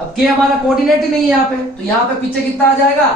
अब k हमारा कोऑर्डिनेट ही नहीं है यहाँ पे, तो यहाँ पे पीछे कितना आ जाएगा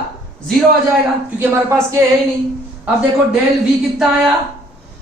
0 आ जाएगा क्योंकि हमारे पास k है ही नहीं। अब देखो डेल V कितना आया,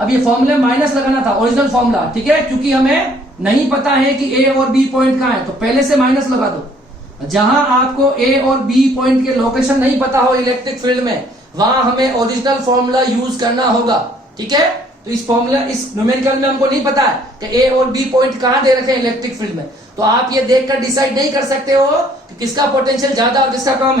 अब ये फॉर्मूले माइनस लगाना था ओरिजिनल फॉर्मूला। ठीक है, क्योंकि हमें नहीं पता है कि ए और बी पॉइंट कहाँ है, तो पहले से माइनस लगा दो। जहां आपको ए और बी पॉइंट के लोकेशन नहीं पता हो इलेक्ट्रिक फील्ड में, वहां हमें ओरिजिनल फॉर्मूला यूज करना होगा। ठीक है, तो इस फॉर्मूला, इस न्यूमेरिकल में हमको नहीं पता है कि ए और बी पॉइंट कहां दे रखे हैं इलेक्ट्रिक फील्ड में, तो आप ये देखकर डिसाइड नहीं कर सकते हो कि किसका पोटेंशियल ज्यादा और किसका कम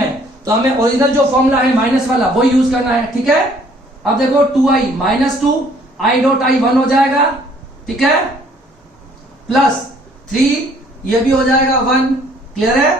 है। तो हमें ओरिजिनल जो फॉर्मूला है माइनस वाला वो यूज करना है। ठीक है, अब देखो 2i -2 i डॉट i 1 हो जाएगा। ठीक है, प्लस 3 ये भी हो जाएगा 1। क्लियर है,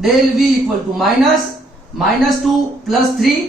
del v equal to -2 plus 3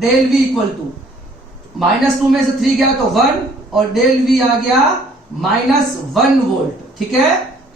del v equal to -2 में से 3 गया तो 1 और डेल v आ गया -1 वोल्ट। ठीक है,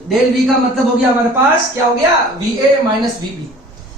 डेल v का मतलब हो गया हमारे पास क्या हो गया, VA माइनस VB।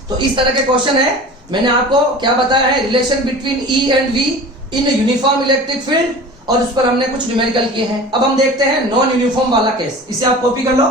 तो इस तरह के क्वेश्चन है। मैंने आपको क्या बताया है, relation between E and V in uniform electric field, और उस पर हमने कुछ न्यूमेरिकल किए हैं। अब हम देखते हैं नॉन यूनिफॉर्म वाला केस, इसे आप कॉपी कर लो।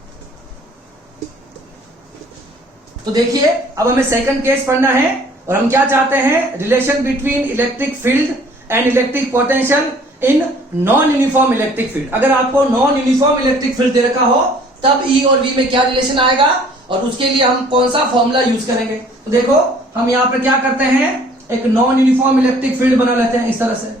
तो देखिए अब हमें सेकंड केस पढ़ना है, और हम क्या चाहते हैं, relation between electric field and electric potential in non uniform electric field. अगर आपको नॉन यूनिफॉर्म इलेक्ट्रिक फील्ड दे रखा हो तब E और V में क्या रिलेशन आएगा, और उसके लिए हम कौन सा फॉर्मूला यूज करेंगे। तो देखो हम यहाँ पर क्या करते हैं, एक नॉन यूनिफॉर्म इलेक्ट्रिक फील्ड बना लेते हैं इस तरह से।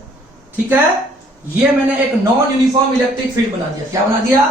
ठीक है, ये मैंने एक नॉन यूनिफॉर्म इलेक्ट्रिक फील्ड बना दिया। क्या बना दिया,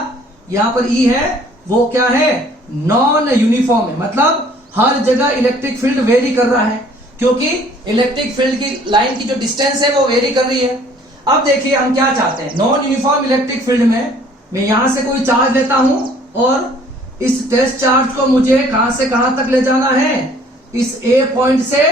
यहाँ पर E है वो क्या है, नॉन यूनिफॉर्म है, मतलब हर जगह इलेक्ट्रिक फील्ड वेरी कर रहा है, क्योंकि इलेक्ट्रिक फील्ड की लाइन की जो डिस्टेंस है वो वेरी कर रही है। अब देखिए हम क्या चाहते हैं, नॉन यूनिफॉर्म इलेक्ट्रिक फील्ड में मैं यहां से कोई चार्ज लेता हूं और इस टेस्ट चार्ज को मुझे कहां से कहां तक ले जाना है, इस A पॉइंट से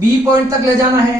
B पॉइंट तक ले जाना है।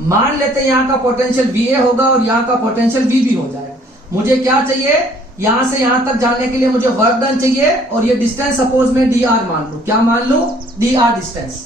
मान लेते हैं यहाँ का पोटेंशियल VA होगा और यहाँ का पोटेंशियल VB हो जाएगा। मुझे क्या चाहिए, यहां से यहां तक जाने के लिए मुझे वर्क डन चाहिए, और ये डिस्टेंस सपोज में dr मान लू। क्या मान लू, dr distance.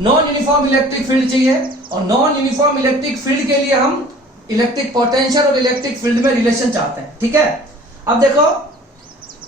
Non uniform electric field चाहिए, और नॉन यूनिफॉर्म इलेक्ट्रिक फील्ड के लिए हम इलेक्ट्रिक पोटेंशियल और इलेक्ट्रिक फील्ड में रिलेशन चाहते हैं। ठीक है, अब देखो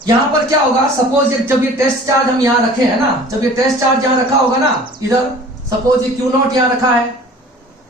यहां पर क्या होगा, सपोज जब ये टेस्ट चार्ज हम यहां रखे हैं ना, जब ये टेस्ट चार्ज यहां रखा होगा ना, इधर सपोज ये Q0 यहां रखा है,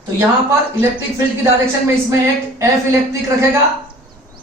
तो यहां पर इलेक्ट्रिक फील्ड की डायरेक्शन में इसमें एक F इलेक्ट्रिक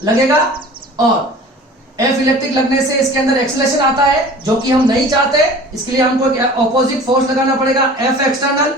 लगेगा, और F इलेक्ट्रिक लगने से इसके अंदर एक्सेलरेशन आता है जो कि हम नहीं चाहते। इसके लिए हमको एक ऑपोजिट फोर्स लगाना पड़ेगा, F एक्सटर्नल।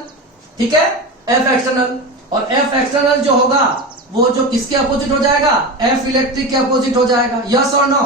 ठीक है, F एक्सटर्नल, और F एक्सटर्नल जो होगा वो जो किसके अपोजिट हो जाएगा, F इलेक्ट्रिक के अपोजिट हो जाएगा। यस और नो।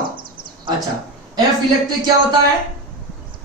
अच्छा, F इलेक्ट्रिक क्या होता है,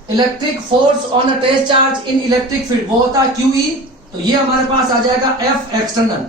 electric force on a test charge in electric field, वो होता है QE। तो ये हमारे पास आ जाएगा F एक्सटर्नल।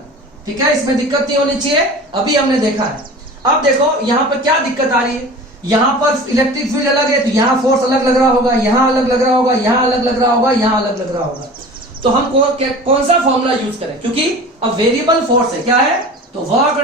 ठीक है, इसमें दिक्कत नहीं होनी चाहिए, अभी हमने देखा है। अब देखो यहाँ पर क्या दिक्कत आ रही है, यहाँ पर इलेक्ट्रिक फील्ड अलग है तो यहाँ फोर्स अलग लग रहा होगा, यहाँ अलग लग रहा होगा, यहाँ अलग लग रहा होगा, यहाँ अलग लग रहा होगा। तो हम कौन सा फॉर्मूला यूज करें, क्योंकि अब वेरिएबल फोर्स है, क्या है, तो work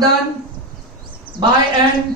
done by an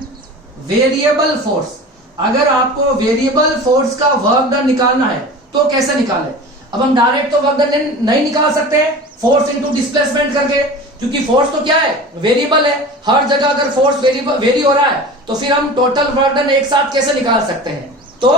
variable force. अगर आपको वेरिएबल फोर्स का वर्क डन निकालना है तो कैसे निकाले। अब हम डायरेक्ट तो वर्क डन नहीं निकाल सकते, फोर्स इनटू डिस्प्लेसमेंट करके, क्योंकि फोर्स तो क्या है, वेरिएबल है। हर जगह अगर फोर्स वेरी हो रहा है तो फिर हम टोटल वर्क डन एक साथ कैसे निकाल सकते हैं। तो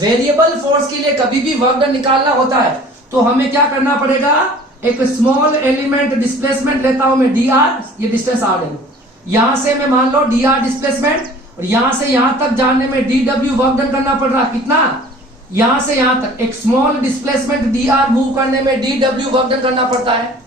वेरिएबल फोर्स के लिए कभी भी वर्क डन निकालना होता है तो हमें क्या करना पड़ेगा, एक स्मॉल एलिमेंट डिस्प्लेसमेंट लेता हूं मैं dr, ये डिस्टेंस r ले लो, यहां से मैं मान लो dr डिस्प्लेसमेंट, और यहां से यहां तक जाने में dw वर्क डन करना पड़ रहा, कितना, यहां से यहां तक एक स्मॉल डिस्प्लेसमेंट dr मूव करने में dw वर्क डन करना पड़ता है।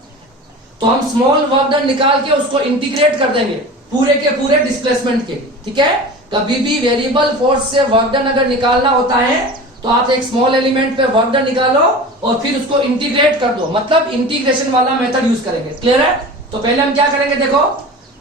तो हम स्मॉल वर्क डन निकाल के उसको इंटीग्रेट कर देंगे पूरे के पूरे डिस्प्लेसमेंट के। ठीक है, कभी भी वेरिएबल फोर्स से वर्क डन अगर निकालना होता है तो आप एक स्मॉल एलिमेंट पे वर्क डन निकालो और फिर उसको इंटीग्रेट कर दो, मतलब इंटीग्रेशन वाला मेथड यूज करेंगे। क्लियर है, तो पहले हम क्या करेंगे, देखो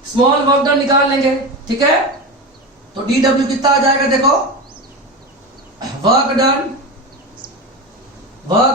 स्मॉल वर्क डन निकाल लेंगे। ठीक है, तो dw कितना आ जाएगा, देखो work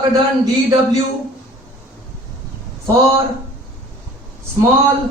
done dw for small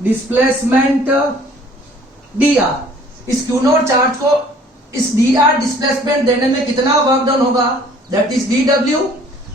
displacement dr। इस Q0 चार्ज को इस dr डिस्प्लेसमेंट देने में कितना वर्क डन होगा, दैट इज dw।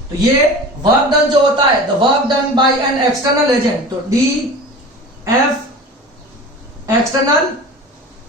तो ये वर्क डन जो होता है, the work done by an external agent, तो df एक्सटर्नल,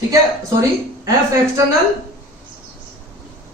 ठीक है, सॉरी f एक्सटर्नल,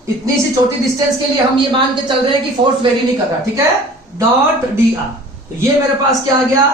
इतनी सी छोटी डिस्टेंस के लिए हम ये मान के चल रहे हैं कि फोर्स वेरी नहीं कर रहा। ठीक है, डॉट dr। तो ये मेरे पास क्या आ गया,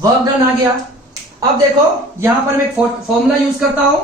वर्क डन आ गया। अब देखो यहां पर मैं एक फॉर्मूला यूज करता हूं।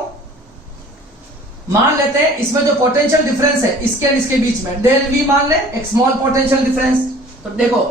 मान लेते हैं इसमें जो पोटेंशियल डिफरेंस है इसके और इसके बीच में डेल वी मान ले, एक स्मॉल पोटेंशियल डिफरेंस। तो देखो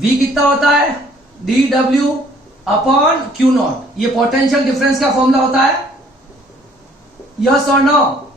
V कितना होता है, dw अपॉन क्यू नॉट। ये पोटेंशियल डिफरेंस का फॉर्मूला होता है, यस और नो?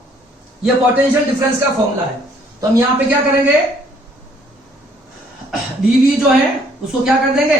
ये पोटेंशियल डिफरेंस का फॉर्मूला है। तो हम यहां पे क्या करेंगे, dv जो है उसको क्या कर देंगे,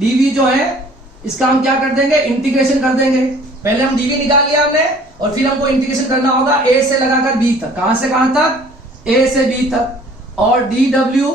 dv जो है इसका हम क्या कर देंगे, इंटीग्रेशन कर देंगे। पहले हम dv निकाल लिया हमने और फिर हमको इंटीग्रेशन करना होगा a से लगाकर b तक। कहां से कहां तक, a से b तक। और dw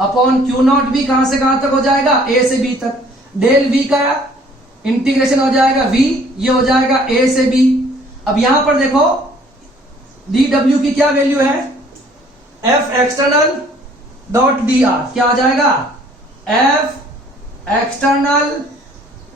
अपॉन क्यू नॉट भी कहां से कहां तक हो जाएगा, a से b तक। डेल v का इंटीग्रेशन हो जाएगा v, ये हो जाएगा a से b। अब यहां पर देखो dw की क्या वैल्यू है, f एक्सटर्नल डॉट dr क्या आ जाएगा, f external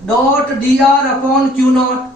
dot dr upon Q not.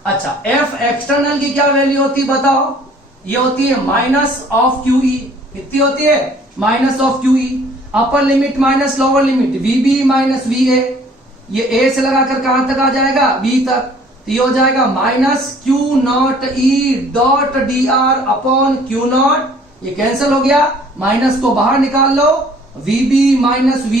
अच्छा, f एक्सटर्नल की क्या वैल्यू होती है बताओ, ये होती है माइनस ऑफ क्यू ई। कितनी होती है, minus of Q E. Upper limit minus lower limit VB minus V A, ये a से लगाकर कहां तक आ जाएगा, b तक। तो ये हो जाएगा minus Q not E dot D are upon Q not. ये कैंसिल हो गया, माइनस को बाहर निकाल लो, वीबी माइनस वी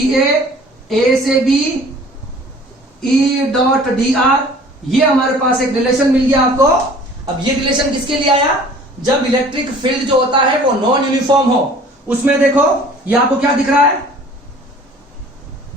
ए से b ई डॉट डी आर। ये हमारे पास एक रिलेशन मिल गया आपको। अब ये रिलेशन किसके लिए आया, जब इलेक्ट्रिक फील्ड जो होता है वो नॉन यूनिफॉर्म हो। उसमें देखो ये आपको क्या दिख रहा है,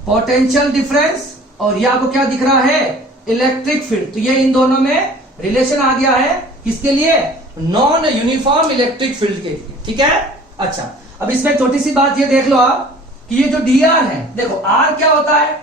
पोटेंशियल डिफरेंस, और ये आपको क्या दिख रहा है, इलेक्ट्रिक फील्ड। तो ये इन दोनों में रिलेशन आ गया है, किसके लिए, नॉन यूनिफॉर्म इलेक्ट्रिक फील्ड के लिए। ठीक है। अच्छा, अब इसमें छोटी सी बात ये देख लो आप कि ये जो डी आर है, देखो आर क्या होता है,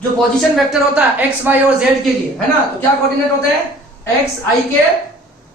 जो पोजीशन वेक्टर होता है एक्स वाई और जेड के लिए, है ना। तो क्या कोऑर्डिनेट होते हैं, एक्स आई के,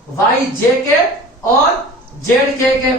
वाई जे के और जेड के।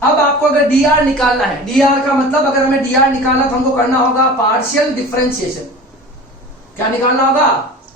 अब आपको अगर डी आर निकालना है, डी आर का मतलब अगर हमें डी आर निकालना तो हमको करना होगा पार्शियल डिफरेंशिएशन। क्या निकालना होगा,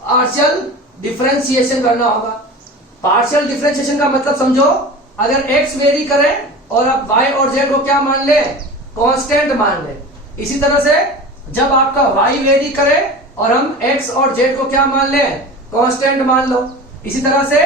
पार्शियल डिफरेंशिएशन करना होगा। पार्शियल डिफरेंशिएशन का मतलब समझो, अगर एक्स वेरी करे और आप वाई और जेड को क्या मान ले, कांस्टेंट मान ले। इसी तरह से जब आपका y वेरी करे और हम x और z को क्या मान ले, कांस्टेंट मान लो। इसी तरह से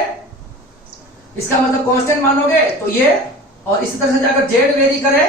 इसका मतलब कांस्टेंट मानोगे तो ये, और इसी तरह से अगर z वेरी करे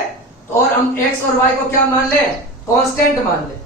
तो और हम x और y को क्या मान ले, कांस्टेंट मान ले।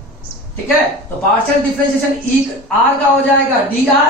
ठीक है। तो पार्शियल डिफरेंशिएशन ई r का हो जाएगा dr,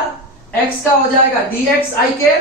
x का हो जाएगा dx i के,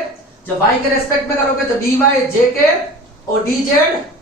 जब y के रेस्पेक्ट में करोगे तो dy j के और dz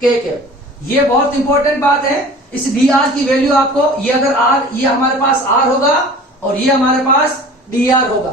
k। ये बहुत इंपॉर्टेंट बात है। इस डी आर की वैल्यू आपको, ये अगर आर, ये हमारे पास आर होगा और ये हमारे पास डी आर होगा।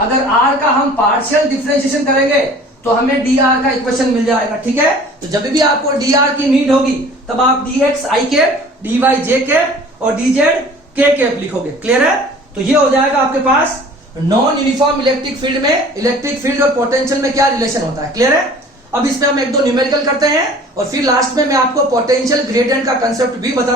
अगर आर का हम पार्शियल डिफरेंशिएशन करेंगे तो हमें डी आर का इक्वेशन मिल जाएगा। ठीक है। तो जब भी आपको डी आर की नीड होगी तब आप डी एक्स आई के, डी वाई जे के और डी जेड के लिखोगे। क्लियर है। तो ये हो जाएगा आपके पास नॉन यूनिफॉर्म इलेक्ट्रिक फील्ड में इलेक्ट्रिक फील्ड और पोटेंशियल में क्या रिलेशन होता है। क्लियर है। अब इसमें हम एक दो न्यूमेरिकल करते हैं और फिर लास्ट में मैं आपको पोटेंशियल ग्रेडियंट का कंसेप्ट भी बता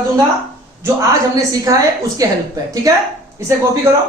दूंगा जो आज हमने सीखा है उसके हेल्प पे। ठीक है। इसे कॉपी करो।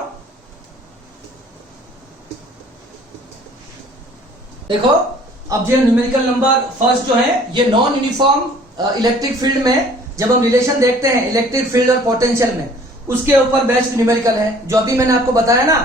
देखो अब जो न्यूमेरिकल नंबर फर्स्ट जो है, ये नॉन यूनिफॉर्म इलेक्ट्रिक फील्ड में जब हम रिलेशन देखते हैं इलेक्ट्रिक फील्ड और पोटेंशियल में, उसके ऊपर बेस्ड न्यूमेरिकल है। जो अभी मैंने आपको बताया ना,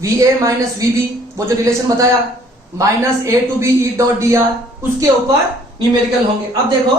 V A minus V B, वो जो रिलेशन बताया minus A to B E dot D R, उसके ऊपर न्यूमेरिकल होंगे। अब देखो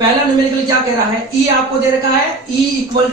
पहला न्यूमेरिकल क्या कह रहा है, ई आपको दे रखा है, ई इक्वल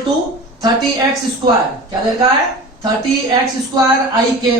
टू 30x स्क्वायर। क्या दे रखा है, 30x स्क्वायर आई के।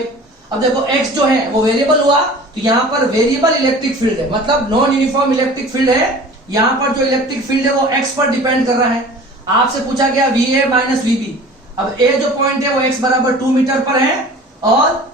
अब देखो x जो है वो वेरिएबल हुआ, तो यहाँ पर वेरिएबल इलेक्ट्रिक फील्ड है, मतलब नॉन यूनिफॉर्म इलेक्ट्रिक फील्ड है। यहाँ पर जो इलेक्ट्रिक फील्ड है वो x पर डिपेंड कर रहा है। आपसे पूछा गया V A minus V B. अब a जो पॉइंट है वो x बराबर 2 मीटर पर है और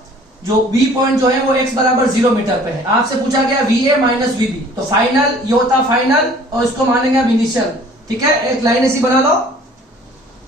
जो B पॉइंट जो है वो x बराबर 0 मीटर पे है। आपसे पूछा गया VA माइनस VB, तो फाइनल ये होता फाइनल और इसको मानेंगे आप इनिशियल। ठीक है। एक लाइन ऐसी बना लो,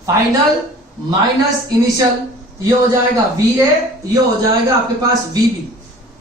फाइनल माइनस इनिशियल, ये हो जाएगा VA, ये हो जाएगा आपके पास VB।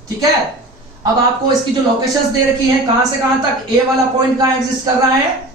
ठीक है। अब आपको इसकी जो लोकेशंस दे रखी है, कहां से कहां तक, A वाला पॉइंट कहां एग्जिस्ट कर रहा है,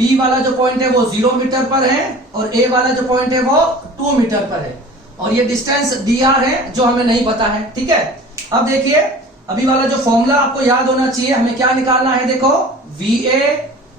B वाला जो पॉइंट है वो 0 मीटर पर है और A वाला जो पॉइंट है वो 2 मीटर पर है, और ये डिस्टेंस dr है जो हमें नहीं पता है। ठीक है। अब देखिए अभी वाला जो फॉर्मूला आपको याद होना चाहिए, हमें क्या निकालना है, देखो VA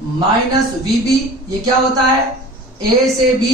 माइनस VB, ये क्या होता है, A से B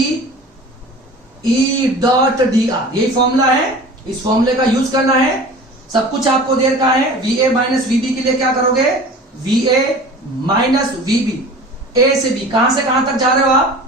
E dot D are, यही फॉर्मूला है, इस फॉर्मूले का यूज करना है। सब कुछ आपको दे रखा है। वी ए माइनस वीबी के लिए क्या करोगे, वी ए माइनस वीबी, ए से बी, कहां से कहां तक जा रहे हो आप,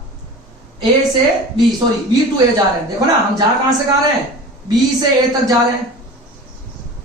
ए से बी, सॉरी बी टू ए जा रहे हैं। देखो ना, हम कहां से जा रहे हैं, बी से ए तक जा रहे हैं,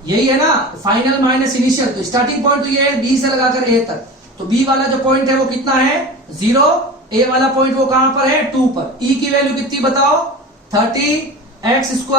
यही है ना फाइनल माइनस इनिशियल। तो स्टार्टिंग पॉइंट तो ये है बी से लगाकर ए तक, तो बी वाला जो पॉइंट है वो कितना है 0, ए वाला पॉइंट वो कहां पर है 2 पर। ई की वैल्यू कितनी बताओ 30 x²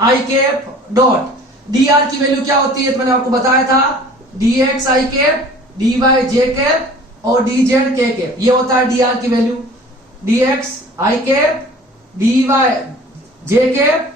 I cap dot, D are की वैल्यू क्या होती है तो मैंने आपको बताया था dx आई कैप, dy जे कैप और dz के कैप, ये होता है डी आर की वैल्यू। dx आई कैप, dy जे कैप,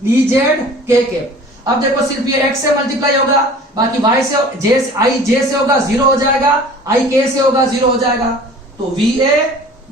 dz के कैप। अब देखो सिर्फ ये x से मल्टीप्लाई होगा, बाकी y से i j से होगा 0 हो जाएगा, i k से होगा 0 हो जाएगा। तो va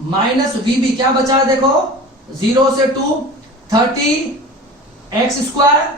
माइनस vb क्या बचा है देखो 0 से 2 30x²,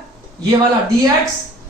ये वाला dx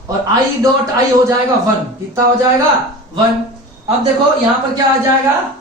और i डॉट i हो जाएगा 1, कितना हो जाएगा 1। अब देखो यहां पर क्या आ जाएगा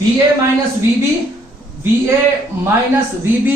va minus vb, va minus vb,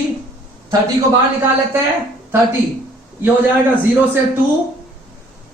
30 को बाहर निकाल लेते हैं 30, ये हो जाएगा 0 से 2।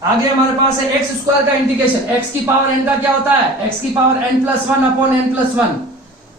आगे हमारे पास है x² का इंटीग्रेशन, x की पावर n का क्या होता है x की पावर n+1 अपॉन n+1,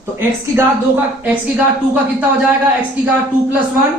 तो x की घात 2 का, x की घात 2 का कितना हो जाएगा x की घात 2+1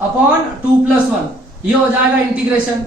अपॉन 2+1, ये हो जाएगा इंटीग्रेशन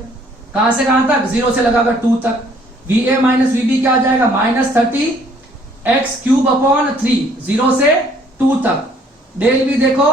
कहां से कहां तक 0 से लगाकर 2 तक। va माइनस vb क्या आ जाएगा -30x³ अपॉन 3, 0 से 2 तक। डेल भी देखो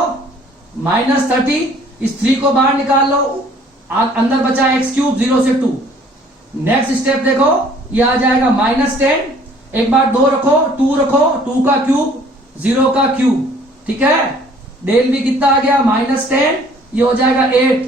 -30, इस 3 को बाहर निकाल लो, अंदर बचा x³ 0 से 2। नेक्स्ट स्टेप देखो ये आ जाएगा -10, एक बार 2 रखो 2 रखो, 2 का क्यूब 0 का क्यूब, ठीक है। डेल भी कितना आ गया -10, ये हो जाएगा 8,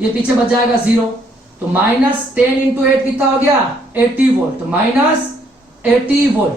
ये पीछे बच जाएगा 0, तो -10 इंटू 8 कितना हो गया 80 वोल्ट, तो -80 वोल्ट,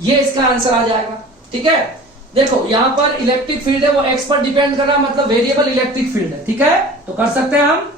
ये इसका आंसर आ जाएगा, ठीक है। देखो यहां पर इलेक्ट्रिक फील्ड है वो x पर डिपेंड कर रहा है, मतलब वेरिएबल इलेक्ट्रिक फील्ड है, ठीक है, तो कर सकते हैं हम।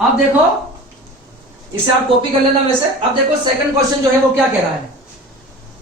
अब देखो इसे आप कॉपी कर लेना वैसे। अब देखो सेकंड क्वेश्चन जो है वो क्या कह रहा है,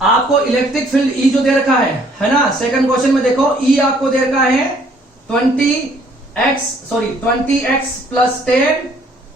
आपको इलेक्ट्रिक फील्ड E जो दे रखा है ना, सेकंड क्वेश्चन में देखो E आपको दे रखा है 20x + 10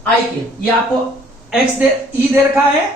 आई के, ये आपको E दे रखा है।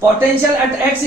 Potential at x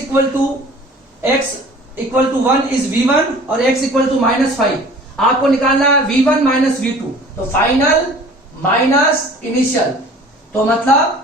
equal to 1 is V1 और x इक्वल टू -5, आपको निकालना है V1 माइनस V2, तो फाइनल माइनस इनिशियल, तो मतलब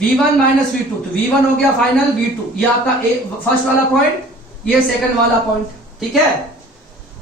V1 माइनस V2, तो V1 हो गया फाइनल V2, ये आपका फर्स्ट वाला पॉइंट, ये सेकंड वाला पॉइंट, ठीक है।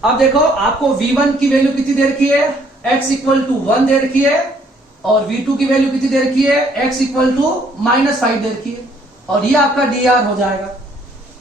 अब देखो आपको V1 की वैल्यू कितनी दे रखी है x इक्वल टू 1 दे रखी है, और V2 की वैल्यू कितनी दे रखी है x इक्वल टू -5 दे रखी है, और ये आपका dr हो जाएगा,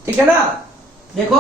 ठीक है ना। देखो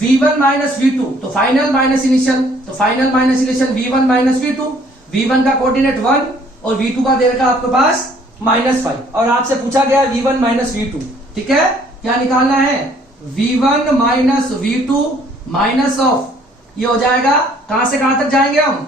V1 माइनस V2, तो फाइनल माइनस इनिशियल, तो final minus initial V1 minus V2, V1 का कोऑर्डिनेट 1 और V2 का दे रखा आपके पास -5, और आपसे पूछा गया V1 माइनस V2, ठीक है। क्या निकालना है V1 minus V2 minus of, ये हो जाएगा कहां से कहां तक जाएंगे हम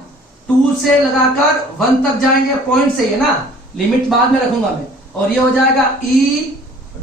2 से लगाकर 1 तक जाएंगे, पॉइंट से है ना, लिमिट बाद में रखूंगा मैं, और ये हो जाएगा E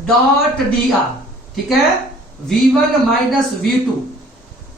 डॉट dr, ठीक है। V1 माइनस V2,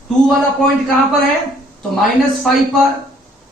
2 वाला पॉइंट कहां पर है तो -5 पर,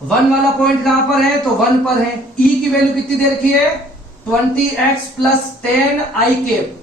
1 वाला पॉइंट कहां पर है तो 1 पर है। E की वैल्यू कितनी दे रखी है 20x + 10 आई कैप,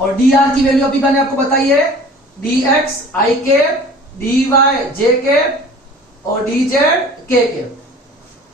और dr की वैल्यू अभी मैंने आपको बताई है dx आई कैप, dy जे कैप और dz के कैप,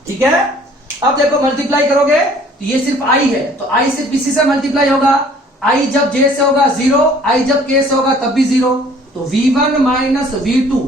ठीक है। अब देखो मल्टीप्लाई करोगे तो ये सिर्फ i है, तो i सिर्फ इसी से मल्टीप्लाई होगा, i जब j से होगा 0, i जब k से होगा तब भी 0, तो V1 minus V2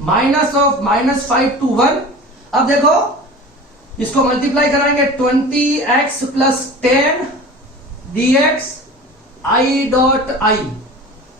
minus of -5 to 1। अब देखो इसको मल्टीप्लाई कराएंगे 20x + 10 dx i dot i,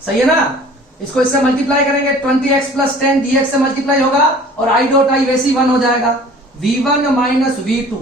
सही है ना। इसको इससे मल्टीप्लाई करेंगे 20x + 10 dx से मल्टीप्लाई होगा, और i डॉट i वैसे ही 1 हो जाएगा। V1 माइनस V2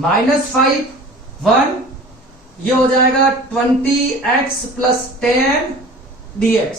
-5 1, ये हो जाएगा 20x + 10 dx।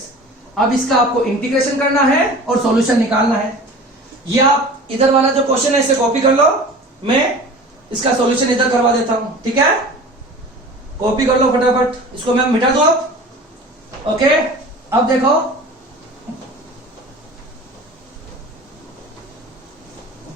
अब इसका आपको इंटीग्रेशन करना है और सॉल्यूशन निकालना है। ये आप इधर वाला जो क्वेश्चन है इसे कॉपी कर लो, मैं इसका सॉल्यूशन इधर करवा देता हूं, ठीक है। कॉपी कर लो फटाफट, इसको मैं मिटा दो, ओके। अब देखो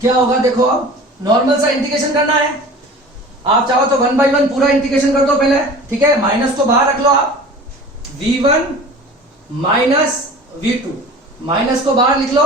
क्या होगा देखो, अब नॉर्मल सा इंटीग्रेशन करना है। आप चाहो तो 1 by 1 पूरा इंटीग्रेशन कर दो पहले, ठीक है। माइनस को बाहर रख लो आप, v1 माइनस v2, माइनस को बाहर लिख लो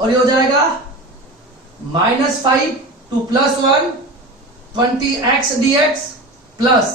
और ये हो जाएगा -5 to +1 20x dx plus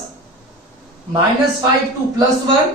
-5 to +1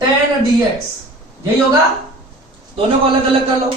10 dx। यही होगा। दोनों को अलग अलग कर लो,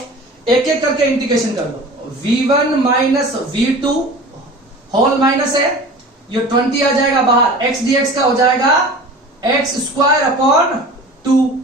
एक एक करके इंटीग्रेशन कर लो। v1 minus v2 whole minus है, ये 20 आ जाएगा बाहर, x dx का हो जाएगा x² अपॉन 2।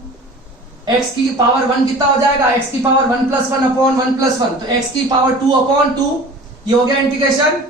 x की पावर 1 कितना हो जाएगा, x की पावर 1 + 1 अपॉन 1 + 1, तो x की पावर 2 अपॉन 2। ये हो गया इंटीग्रेशन,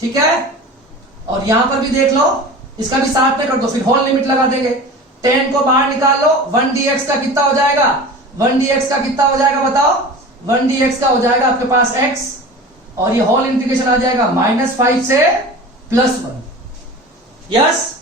ठीक है। और यहां पर भी देख लो, इसका भी साथ में कर दो, फिर होल लिमिट लगा देंगे। 10 को बाहर निकाल लो, 1 dx का कितना हो जाएगा, 1 dx का कितना हो जाएगा बताओ। 1 dx का हो जाएगा आपके पास x, और ये होल इंटीग्रेशन आ जाएगा -5 से +1। यस,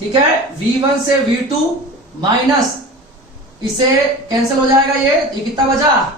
ठीक है। v1 से v2 माइनस, इसे कैंसिल हो जाएगा, ये कितना बचा,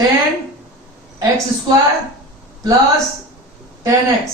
10x² प्लस 10x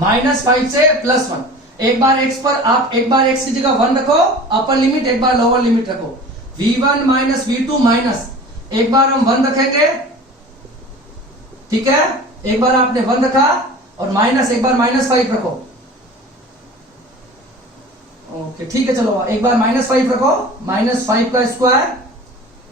-5 से +1। एक बार x पर आप, एक बार x की जगह 1 रखो अपर लिमिट, एक बार लोअर लिमिट रखो। v1 माइनस v2 माइनस, एक बार हम 1 रखेंगे, ठीक है। एक बार आपने 1 रखा और माइनस, एक बार -5 रखो। ओके, ठीक है, चलो एक बार -5 रखो, -5 का स्क्वायर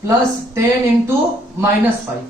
प्लस 10 इंटू -5,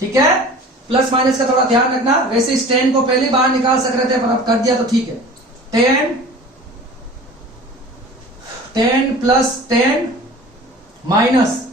ठीक है। प्लस माइनस का थोड़ा ध्यान रखना, वैसे इस 10 को पहले बाहर निकाल सक रहे थे, पर अब कर दिया तो ठीक है। 10 प्लस 10 माइनस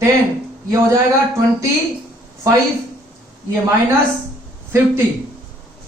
10, ये हो जाएगा 25, ये -50।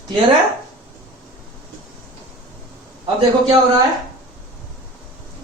क्लियर है। अब देखो क्या हो रहा है,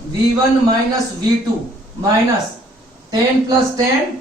v1 minus v2 minus 10 plus 10,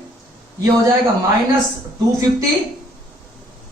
ये हो जाएगा -250,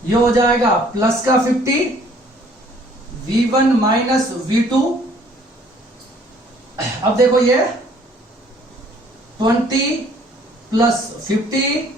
ये हो जाएगा प्लस का 50। v1 माइनस v2, अब देखो ये 20 प्लस 50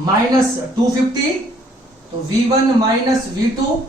माइनस 250, तो v1 माइनस v2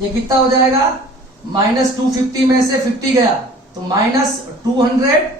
ये कितना हो जाएगा, -250 में से 50 गया तो -200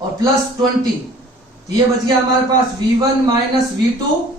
और प्लस 20, तो ये बच गया हमारे पास v1 माइनस v2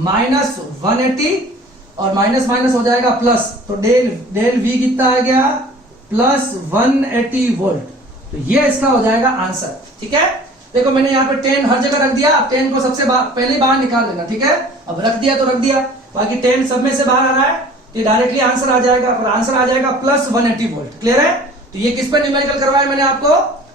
-180, और माइनस माइनस हो जाएगा प्लस, तो डेल v कितना आ गया, +180 वोल्ट। तो ये इसका हो जाएगा आंसर, ठीक है। देखो मैंने यहाँ पे 10 हर जगह रख दिया, 10 को सबसे पहले बाहर निकाल देना, ठीक है। अब रख दिया तो रख दिया, बाकी 10 सब में से बाहर आ रहा है, तो डायरेक्टली आंसर आ जाएगा, और आंसर आ जाएगा +180 वोल्ट। क्लियर है। तो ये किस पर न्यूमेरिकल करवाया मैंने आपको,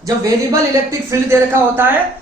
जब वेरिएबल इलेक्ट्रिक फील्ड दे रखा होता है,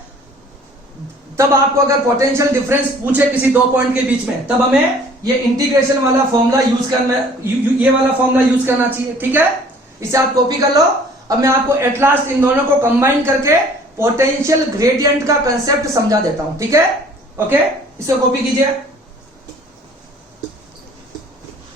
तब आपको अगर पोटेंशियल डिफरेंस पूछे किसी दो पॉइंट के बीच में, तब हमें ये इंटीग्रेशन वाला फॉर्मूला यूज करना, ये वाला फॉर्मूला यूज करना चाहिए, ठीक है। इसे आप कॉपी कर लो। अब मैं आपको एट लास्ट इन दोनों को कंबाइन करके पोटेंशियल ग्रेडियंट का कंसेप्ट समझा देता हूं, ठीक है। ओके, इसको कॉपी कीजिए।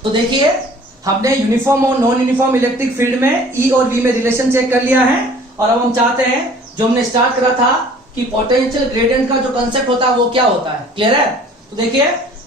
तो देखिए, हमने यूनिफॉर्म और नॉन यूनिफॉर्म इलेक्ट्रिक फील्ड में ई और वी में रिलेशन चेक कर लिया है, और अब हम चाहते हैं जो हमने स्टार्ट करा था कि पोटेंशियल ग्रेडियंट का जो कंसेप्ट होता है वो क्या होता है। क्लियर है। तो देखिए,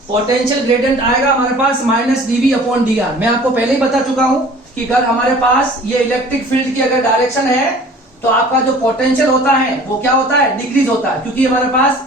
पोटेंशियल ग्रेडियंट आएगा हमारे पास -dv/dr। मैं आपको पहले ही बता चुका हूं कि अगर हमारे पास ये इलेक्ट्रिक फील्ड की अगर डायरेक्शन है, तो आपका जो पोटेंशियल होता है वो क्या होता है, डिक्रीज होता है, क्योंकि हमारे पास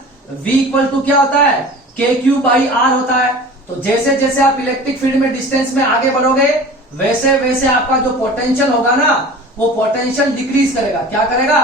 v इक्वल टू क्या होता है, kq/r होता है। तो जैसे जैसे आप इलेक्ट्रिक फील्ड में डिस्टेंस में आगे बढ़ोगे, वैसे वैसे आपका जो पोटेंशियल होगा ना, वो पोटेंशियल डिक्रीज करेगा। क्या करेगा,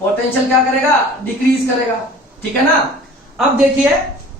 पोटेंशियल क्या करेगा, डिक्रीज करेगा, ठीक है ना। अब देखिए,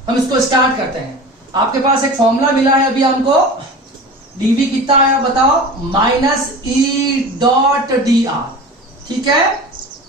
हम इसको स्टार्ट करते हैं। आपके पास एक फॉर्मूला मिला है अभी हमको, dv कितना आया बताओ, -E.dr, ठीक है।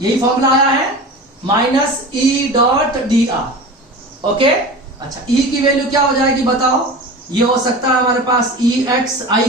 यही फॉर्मूला आया है, -E.dr। ओके, अच्छा, E की वैल्यू क्या हो जाएगी बताओ। ये हो सकता है हमारे पास EXi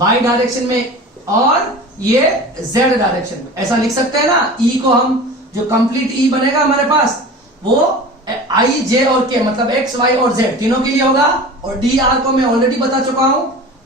y डायरेक्शन में, और ये z डायरेक्शन में, ऐसा लिख सकते हैं ना। E को हम, जो कंप्लीट E बनेगा हमारे पास, वो I, J और K, मतलब X, Y और Z तीनों के लिए होगा। और dr को मैं ऑलरेडी बता चुका हूं,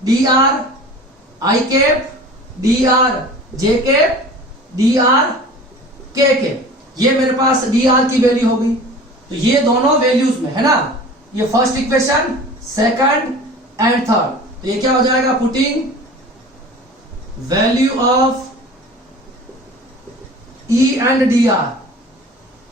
dr i cap, dr j cap, dr k cap, ये मेरे पास dr की वैल्यू होगी। तो ये दोनों वैल्यूज में है ना, ये first equation, second and third. तो ये क्या हो जाएगा, putting value of E and D R,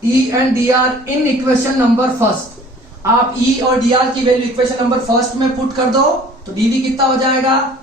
E and D R in equation number first. आप ई और डी आर की वैल्यू इक्वेशन नंबर फर्स्ट में पुट कर दो तो डीवी कितना हो जाएगा,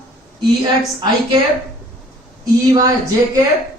E X I cap, E Y J cap,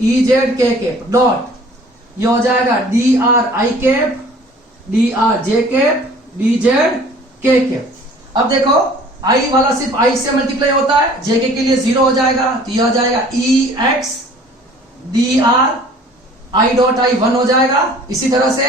E Z K cap dot, ये हो जाएगा D R I cap, D R J cap, D Z K cap. अब देखो आई वाला सिर्फ आई से मल्टीप्लाई होता है, जेके के लिए 0 हो जाएगा, तो ये हो जाएगा E X D R I dot I 1 हो जाएगा। इसी तरह से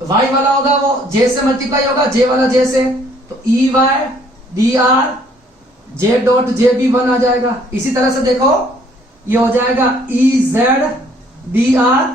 y वाला होगा वो j से मल्टीप्लाई होगा, j वाला j से, तो E Y D R J dot J भी 1 आ जाएगा। इसी तरह से देखो ये हो जाएगा ई जेड डी आर,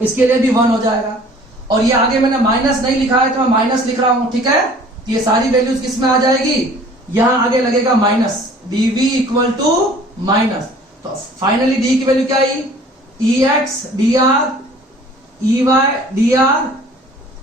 इसके लिए भी 1 हो जाएगा। और ये आगे मैंने माइनस नहीं लिखा है तो मैं माइनस लिख रहा हूं, ठीक है। ये सारी वैल्यूज किस में आ जाएगी, यहां आगे लगेगा minus, dv equal to minus. तो फाइनली d की वैल्यू क्या आई, E X D R, E Y D R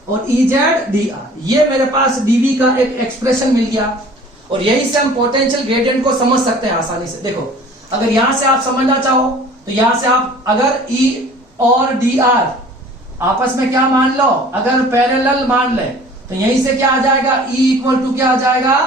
और ई जेड डी आर। ये मेरे पास dv का एक एक्सप्रेशन मिल गया। और यही से हम पोटेंशियल ग्रेडियंट को समझ सकते हैं आसानी से। देखो अगर यहां से आप समझना चाहो तो यहां से आप अगर E और dr आपस में क्या मान लो, अगर पैरेलल मान ले तो यहीं से क्या आ जाएगा, E इक्वल टू क्या आ जाएगा,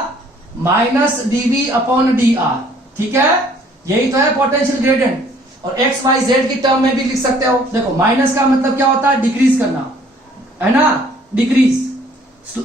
माइनस dv अपॉन dr, ठीक है। यही तो है पोटेंशियल ग्रेडियंट। और एक्स वाई जेड की टर्म में भी लिख सकते हो। देखो माइनस का मतलब क्या होता है, डिक्रीज करना, है ना, डिक्रीज,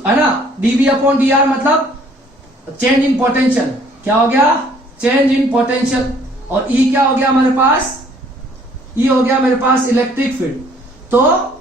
है ना। dv अपॉन dr मतलब चेंज इन पोटेंशियल, क्या हो गया, चेंज इन पोटेंशियल। और E क्या हो गया हमारे पास, E हो गया मेरे पास इलेक्ट्रिक फील्ड। तो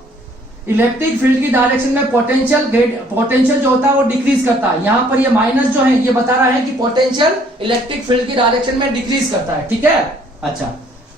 इलेक्ट्रिक फील्ड की डायरेक्शन में पोटेंशियल जो होता है वो डिक्रीज करता है। यहां पर ये माइनस जो है ये बता रहा है कि पोटेंशियल इलेक्ट्रिक फील्ड की डायरेक्शन में डिक्रीज करता है, ठीक है। अच्छा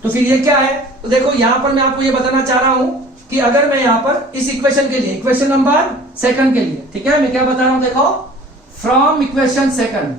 तो फिर ये क्या है, तो देखो यहां पर मैं आपको ये बताना चाह रहा हूं कि अगर मैं यहां पर इस इक्वेशन के लिए, इक्वेशन नंबर सेकंड के लिए, ठीक है, मैं क्या बता रहा हूं, देखो फ्रॉम इक्वेशन सेकंड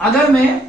अगर मैं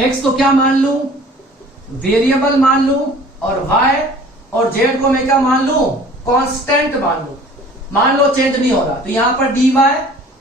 x को क्या मान लू, वेरिएबल मान लू, और y और z को मैं क्या मान लू, कांस्टेंट मान लो चेंज नहीं हो रहा, तो यहां पर dy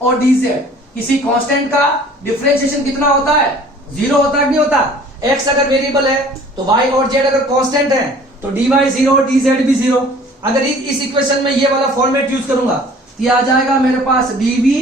और dz किसी कांस्टेंट का डिफरेंशिएशन कितना होता है, 0 होता है कि नहीं होता। x अगर वेरिएबल है तो y और z अगर कांस्टेंट है तो dy 0 और dz भी 0। अगर इस इक्वेशन में ये वाला फॉर्मेट यूज करूंगा तो ये आ जाएगा मेरे पास dv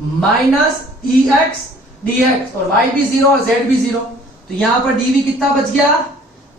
माइनस ई एक्स डी एक्स, और y भी 0 और z भी 0। तो यहां पर dv कितना बच गया,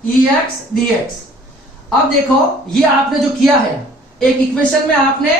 ई एक्स डी एक्स। अब देखो ये आपने जो किया है, एक इक्वेशन में आपने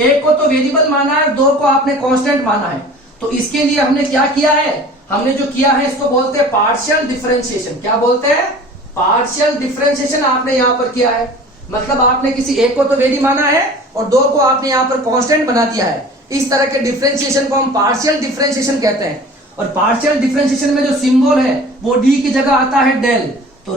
एक को तो वेरिएबल माना है, दो को आपने कांस्टेंट माना है। तो इसके लिए हमने क्या किया है, हमने जो किया है इसको बोलते हैं पार्शियल डिफरेंशिएशन। क्या बोलते हैं, पार्शियल डिफरेंशिएशन आपने यहां पर किया है। मतलब आपने किसी एक को तो वेरी माना है और दो को आपने यहां पर कांस्टेंट बना दिया है। इस तरह के डिफरेंशिएशन को हम पार्शियल डिफरेंशिएशन कहते हैं। और पार्शियल डिफरेंशिएशन में जो सिंबल है वो डी की जगह आता है डेल। तो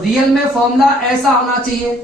रियल में फॉर्मूला ऐसा होना चाहिए,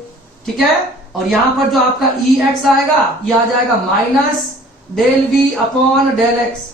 ठीक है। और यहां पर जो आपका ई एक्स आएगा ये आ जाएगा minus del V upon del X,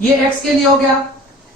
ये एक्स के लिए हो गया।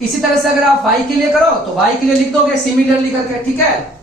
इसी तरह से अगर आप वाई के लिए करो तो वाई के लिए लिख दोगे सिमिलरली करके, ठीक है,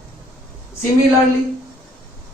सिमिलरली।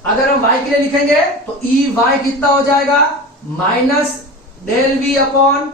अगर हम y के लिए लिखेंगे तो ई वाई कितना हो जाएगा, minus del V upon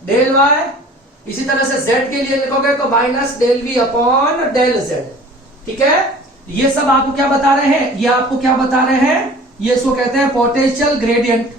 del Y. इसी तरह से z के लिए लिखोगे तो minus del V upon del z, ठीक है। ये सब आपको क्या बता रहे हैं, ये आपको क्या बता रहे हैं, ये इसको कहते हैं पोटेंशियल ग्रेडियंट।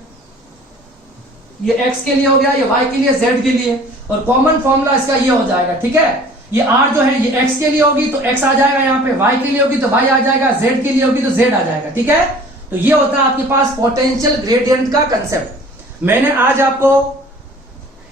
ये x के लिए हो गया, ये y के लिए, z के लिए। और कॉमन फॉर्मूला इसका ये हो जाएगा, ठीक है। ये r जो है ये x के लिए होगी तो x आ जाएगा यहाँ पे, y के लिए होगी तो y आ जाएगा, z के लिए होगी तो z आ जाएगा, ठीक है। तो ये होता है आपके पास पोटेंशियल ग्रेडियंट का कंसेप्ट। मैंने आज आपको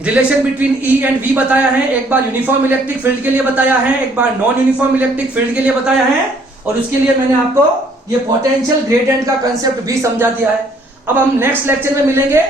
relation between E and V बताया है, एक बार यूनिफॉर्म इलेक्ट्रिक फील्ड के लिए बताया है, एक बार नॉन यूनिफॉर्म इलेक्ट्रिक फील्ड के लिए बताया है, और उसके लिए मैंने आपको ये पोटेंशियल ग्रेडियंट का कंसेप्ट भी समझा दिया है। अब हम नेक्स्ट लेक्चर में मिलेंगे।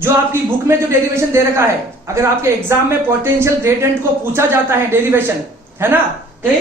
जो आपकी बुक में जो डेरिवेशन दे रखा है, अगर आपके एग्जाम में पोटेंशियल ग्रेडियंट को पूछा जाता है डेरिवेशन, है ना, कहीं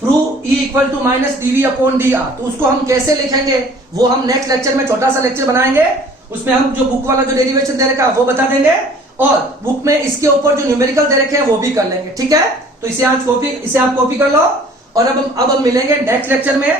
prove E equal to minus dv upon dr, तो उसको हम कैसे लिखेंगे वो हम नेक्स्ट लेक्चर में छोटा सा लेक्चर बनाएंगे। उसमें हम जो बुक वाला जो डेरिवेशन दे रखा है वो बता देंगे, और बुक में इसके ऊपर जो न्यूमेरिकल दे रखे हैं वो भी कर लेंगे, ठीक है। तो इसे आप कॉपी कर लो। और अब हम मिलेंगे नेक्स्ट लेक्चर में।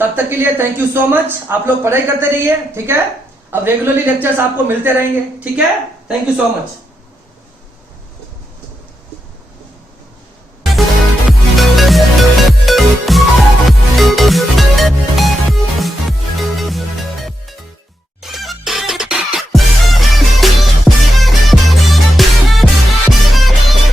तब तक के लिए थैंक यू सो मच। आप लोग पढ़ाई करते रहिए, ठीक है। अब रेगुलरली लेक्चर्स आपको मिलते रहेंगे, ठीक है। Thank you so much.